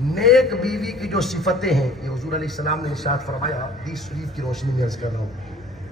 नेक बीवी की जो सिफतें हैं, ये हुजूर अलैहि सलाम ने इरशाद फरमाया। हदीस शरीफ की रोशनी में अर्ज कर रहा हूँ।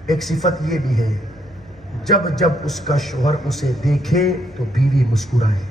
एक सिफत ये भी है, जब जब उसका शोहर उसे देखे तो बीवी मुस्कुराए।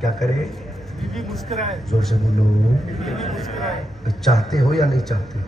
क्या करे? बीवी मुस्कुराए। जोर से बोलो। बीवी मुस्कुराए। चाहते हो या नहीं चाहते हो?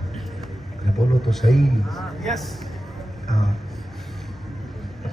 अरे बोलो तो सही। यस। हाँ।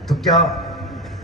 तो क्या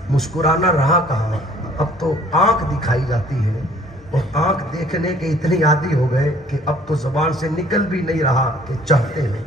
मुस्कुराना रहा कहाँ? अब तो आंख दिखाई जाती है और आंख देखने के इतने आदी हो गए कि अब तो जबान से निकल भी नहीं रहा कि चाहते हो।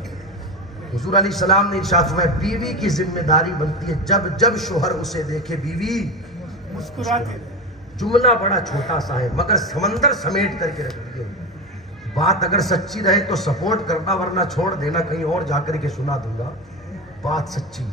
हुजूर अलैहि सलाम ने इरशाद फरमाया, बीवी की जिम्मेदारी बनती है जब जब शोहर उसे देखे बीवी मुस्कुराती। जुमला बड़ा छोटा सा है मगर समंदर समेट करके रख दिए। बात अगर सच्ची रहे तो सपोर्ट करना, वरना छोड़ देना, कहीं और जाकर के सुना दूंगा। बात सच्ची।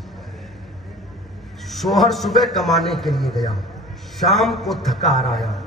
शोहर सुबह कमाने के लिए गया, शाम को थका हारा आया।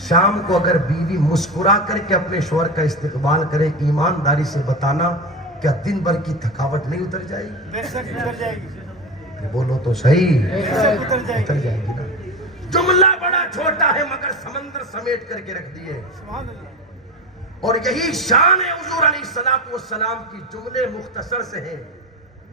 शाम को अगर बीवी मुस्कुरा करके अपने शोहर का इस्तेकबाल करे, ईमानदारी से बताना, क्या दिन भर की थकावट नहीं उतर जाएगी? बेशक उतर जाएगी। बोलो तो सही। उतर जाएगी ना। जुमला बड़ा छोटा है मगर समंदर समेट करके रख दिए। और यही शान है हुजूर अलैहिस्सलातु वस्सलाम की। जुमले मुख्तसर से है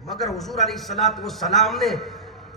मगर हुजूर अलैहिस्सलातु वस्सलाम ने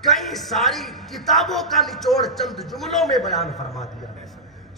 कई सारी किताबों का निचोड़ चंद जुमलों में बयान फरमा दिया।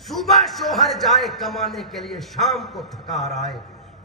सुबह शोहर जाए कमाने के लिए, शाम को थका रहा है,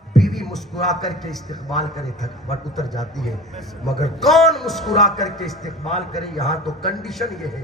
बीवी मुस्कुरा करके इस्तेकबाल करे, थकावट उतर जाती है। मगर कौन मुस्कुरा करके इस्तेकबाल करे? यहाँ तो कंडीशन ये है,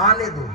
आने दो,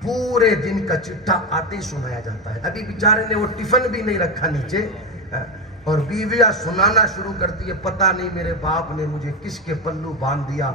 पूरे दिन का चिट्ठा आते ही सुनाया जाता है। अभी बेचारे ने वो टिफिन भी नहीं रखा नीचे और बीवियां सुनाना शुरू करती है, पता नहीं मेरे बाप ने मुझे किसके पल्लू बांध दिया,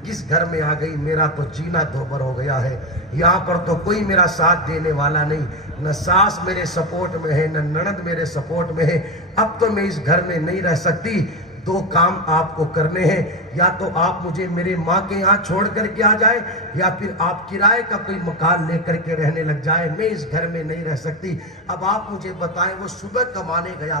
किस घर में आ गई, मेरा तो जीना दोबर हो गया है। यहाँ पर तो कोई मेरा साथ देने वाला नहीं, न सास मेरे सपोर्ट में है, न ननद मेरे सपोर्ट में है। अब तो मैं इस घर में नहीं रह सकती। दो काम आपको करने हैं, या तो आप मुझे मेरे माँ के यहाँ छोड़ करके आ जाए, या फिर आप किराए का कोई मकान लेकर के रहने लग जाए। मैं इस घर में नहीं रह सकती। अब आप मुझे बताएं, वो सुबह कमाने गया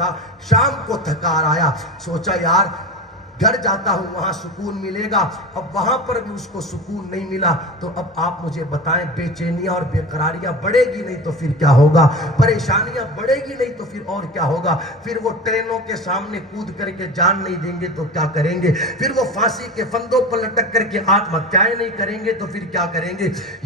था, शाम को थकार आया, सोचा यार घर जाता हूँ वहां सुकून मिलेगा। अब वहां पर भी उसको सुकून नहीं मिला। तो अब आप मुझे बताएं, बेचैनियां और बेकरारियां बढ़ेगी नहीं तो फिर क्या होगा? परेशानियां बढ़ेगी नहीं तो फिर और क्या होगा? फिर वो ट्रेनों के सामने कूद करके जान नहीं देंगे तो क्या करेंगे? फिर वो फांसी के फंदों पर लटक करके आत्महत्याएं नहीं करेंगे तो फिर क्या करेंगे?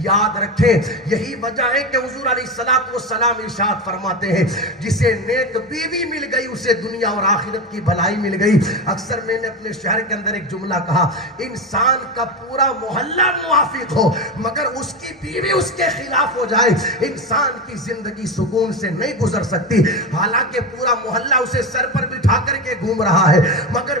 याद रखें, यही वजह है कि हुजूर अलैहिस्सलातु वस्सलाम इरशाद फरमाते हैं, जिसे नेक बीवी मिल गई उसे दुनिया और आखिरत की भलाई मिल गई। अक्सर मैंने अपने शहर के अंदर एक जुमला कहा, इंसान का पूरा मोहल्ला मुआफिक हो मगर उसकी बीवी उसके खिलाफ हो जाए, इंसान की जिंदगी सुकून से नहीं गुजर सकती। हालांकि पूरा मोहल्ला उसे सर पर बिठा करके घूम रहा है मगर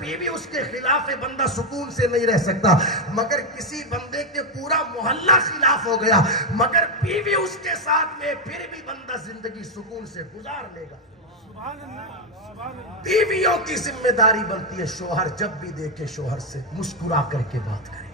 बीवी उसके खिलाफ है, बंदा सुकून से नहीं रह सकता। मगर किसी बंदे के पूरा मोहल्ला खिलाफ हो गया मगर बीवी उसके साथ में, फिर भी बंदा जिंदगी सुकून से गुजार लेगा। बीवियों की जिम्मेदारी बनती है शोहर जब भी देखे शोहर से मुस्कुरा करके बात करे।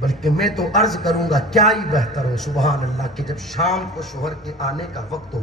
बल्कि मैं तो अर्ज करूंगा क्या ही बेहतर हो सुभान अल्लाह कि जब शाम को शोहर के आने का वक्त हो,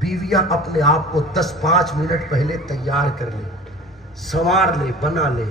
बीवियां अपने आप को 10-5 मिनट पहले तैयार कर ले, संवार ले, बना ले।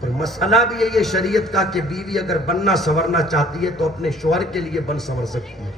और मसला भी है ये शरीयत का कि बीवी अगर बनना संवरना चाहती है तो अपने शोहर के लिए बन संवर सकती है।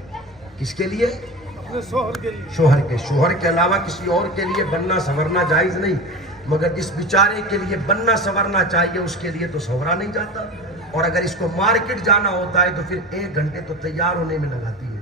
किसके लिए? शोहर के अलावा किसी और के लिए बनना संवरना जायज नहीं। मगर जिस बेचारे के लिए बनना संवरना चाहिए उसके लिए तो संवरा नहीं जाता। और अगर इसको मार्केट जाना होता है तो फिर 1 घंटे तो तैयार होने में लगाती है।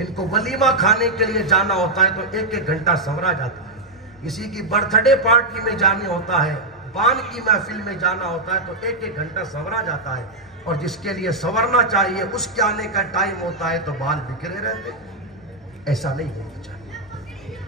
इनको वलीमा खाने के लिए जाना होता है तो 1-1 घंटा संवरा जाता है। किसी की बर्थडे पार्टी में जाने होता है, पान की महफिल में जाना होता है तो 1-1 घंटा संवरा जाता है। और जिसके लिए संवरना चाहिए उसके आने का टाइम होता है तो बाल बिखरे रहते। ऐसा नहीं होना चाहिए।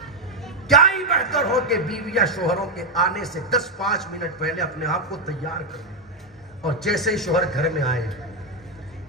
क्या ही बेहतर हो कि बीवियां शोहरों के आने से 10-5 मिनट पहले अपने आप को तैयार कर लें और जैसे ही शोहर घर में आए,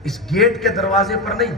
इस गेट के दरवाजे पर नहीं,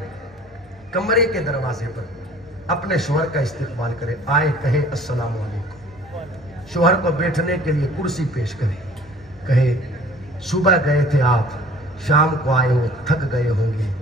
कमरे के दरवाजे पर अपने शोहर का इस्तेमाल करें। आए कहे अस्सलाम वालेकुम, शोहर को बैठने के लिए कुर्सी पेश करें, कहे सुबह गए थे आप, शाम को आए हो, थक गए होंगे,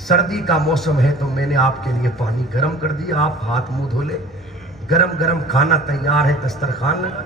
सर्दी का मौसम है तो मैंने आपके लिए पानी गर्म कर दिया, आप हाथ मुंह धो ले, गरम गरम खाना तैयार है, दस्तरखान लगा।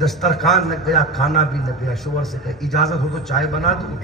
दस्तरखान लग गया, खाना भी लग गया। शोहर से कहे इजाजत हो तो चाय बना दूं,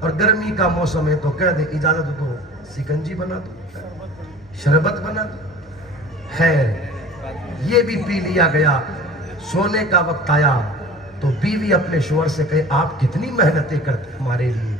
और गर्मी का मौसम है तो कह दे इजाजत हो तो सिकंजी बना दूं, शरबत बना दूं। खैर ये भी पी लिया गया। सोने का वक्त आया तो बीवी अपने शोहर से कहे आप कितनी मेहनतें करते हमारे लिए,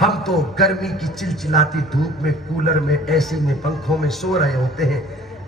हम तो गर्मी की चिलचिलाती धूप में, कूलर में, एसी में, पंखों में सो रहे होते हैं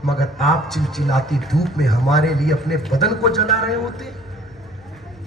मगर आप चिलचिलाती धूप में हमारे लिए अपने बदन को जला रहे होते,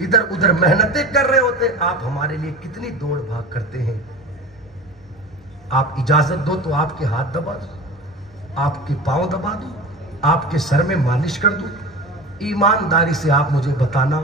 इधर उधर मेहनतें कर रहे होते, आप हमारे लिए कितनी दौड़ भाग करते हैं। आप इजाजत दो तो आपके हाथ दबा दो, आपके पांव दबा दो, आपके सर में मालिश कर दो। ईमानदारी से आप मुझे बताना,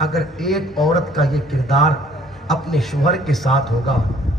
अगर एक औरत का ये किरदार अपने शोहर के साथ होगा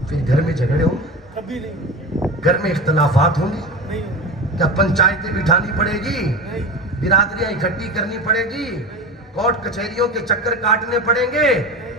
फिर घर में झगड़े होंगे? कभी नहीं। घर में इख्तलाफात होंगे? नहीं। क्या पंचायतें बिठानी पड़ेगी? नहीं। बिरादरियां इकट्ठी करनी पड़ेगी? कोर्ट कचहरियों के चक्कर काटने पड़ेंगे?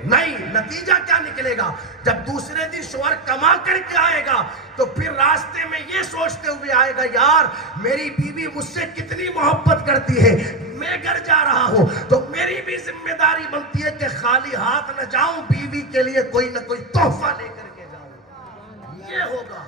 नहीं। नतीजा क्या निकलेगा? जब दूसरे दिन शोहर कमा करके आएगा तो फिर रास्ते में ये सोचते हुए आएगा यार मेरी बीवी मुझसे कितनी मोहब्बत करती है, मैं घर जा रहा हूं तो मेरी भी जिम्मेदारी बनती है कि खाली हाथ न जाऊं, बीवी के लिए कोई ना कोई तोहफा लेकर के जाऊं। ये होगा।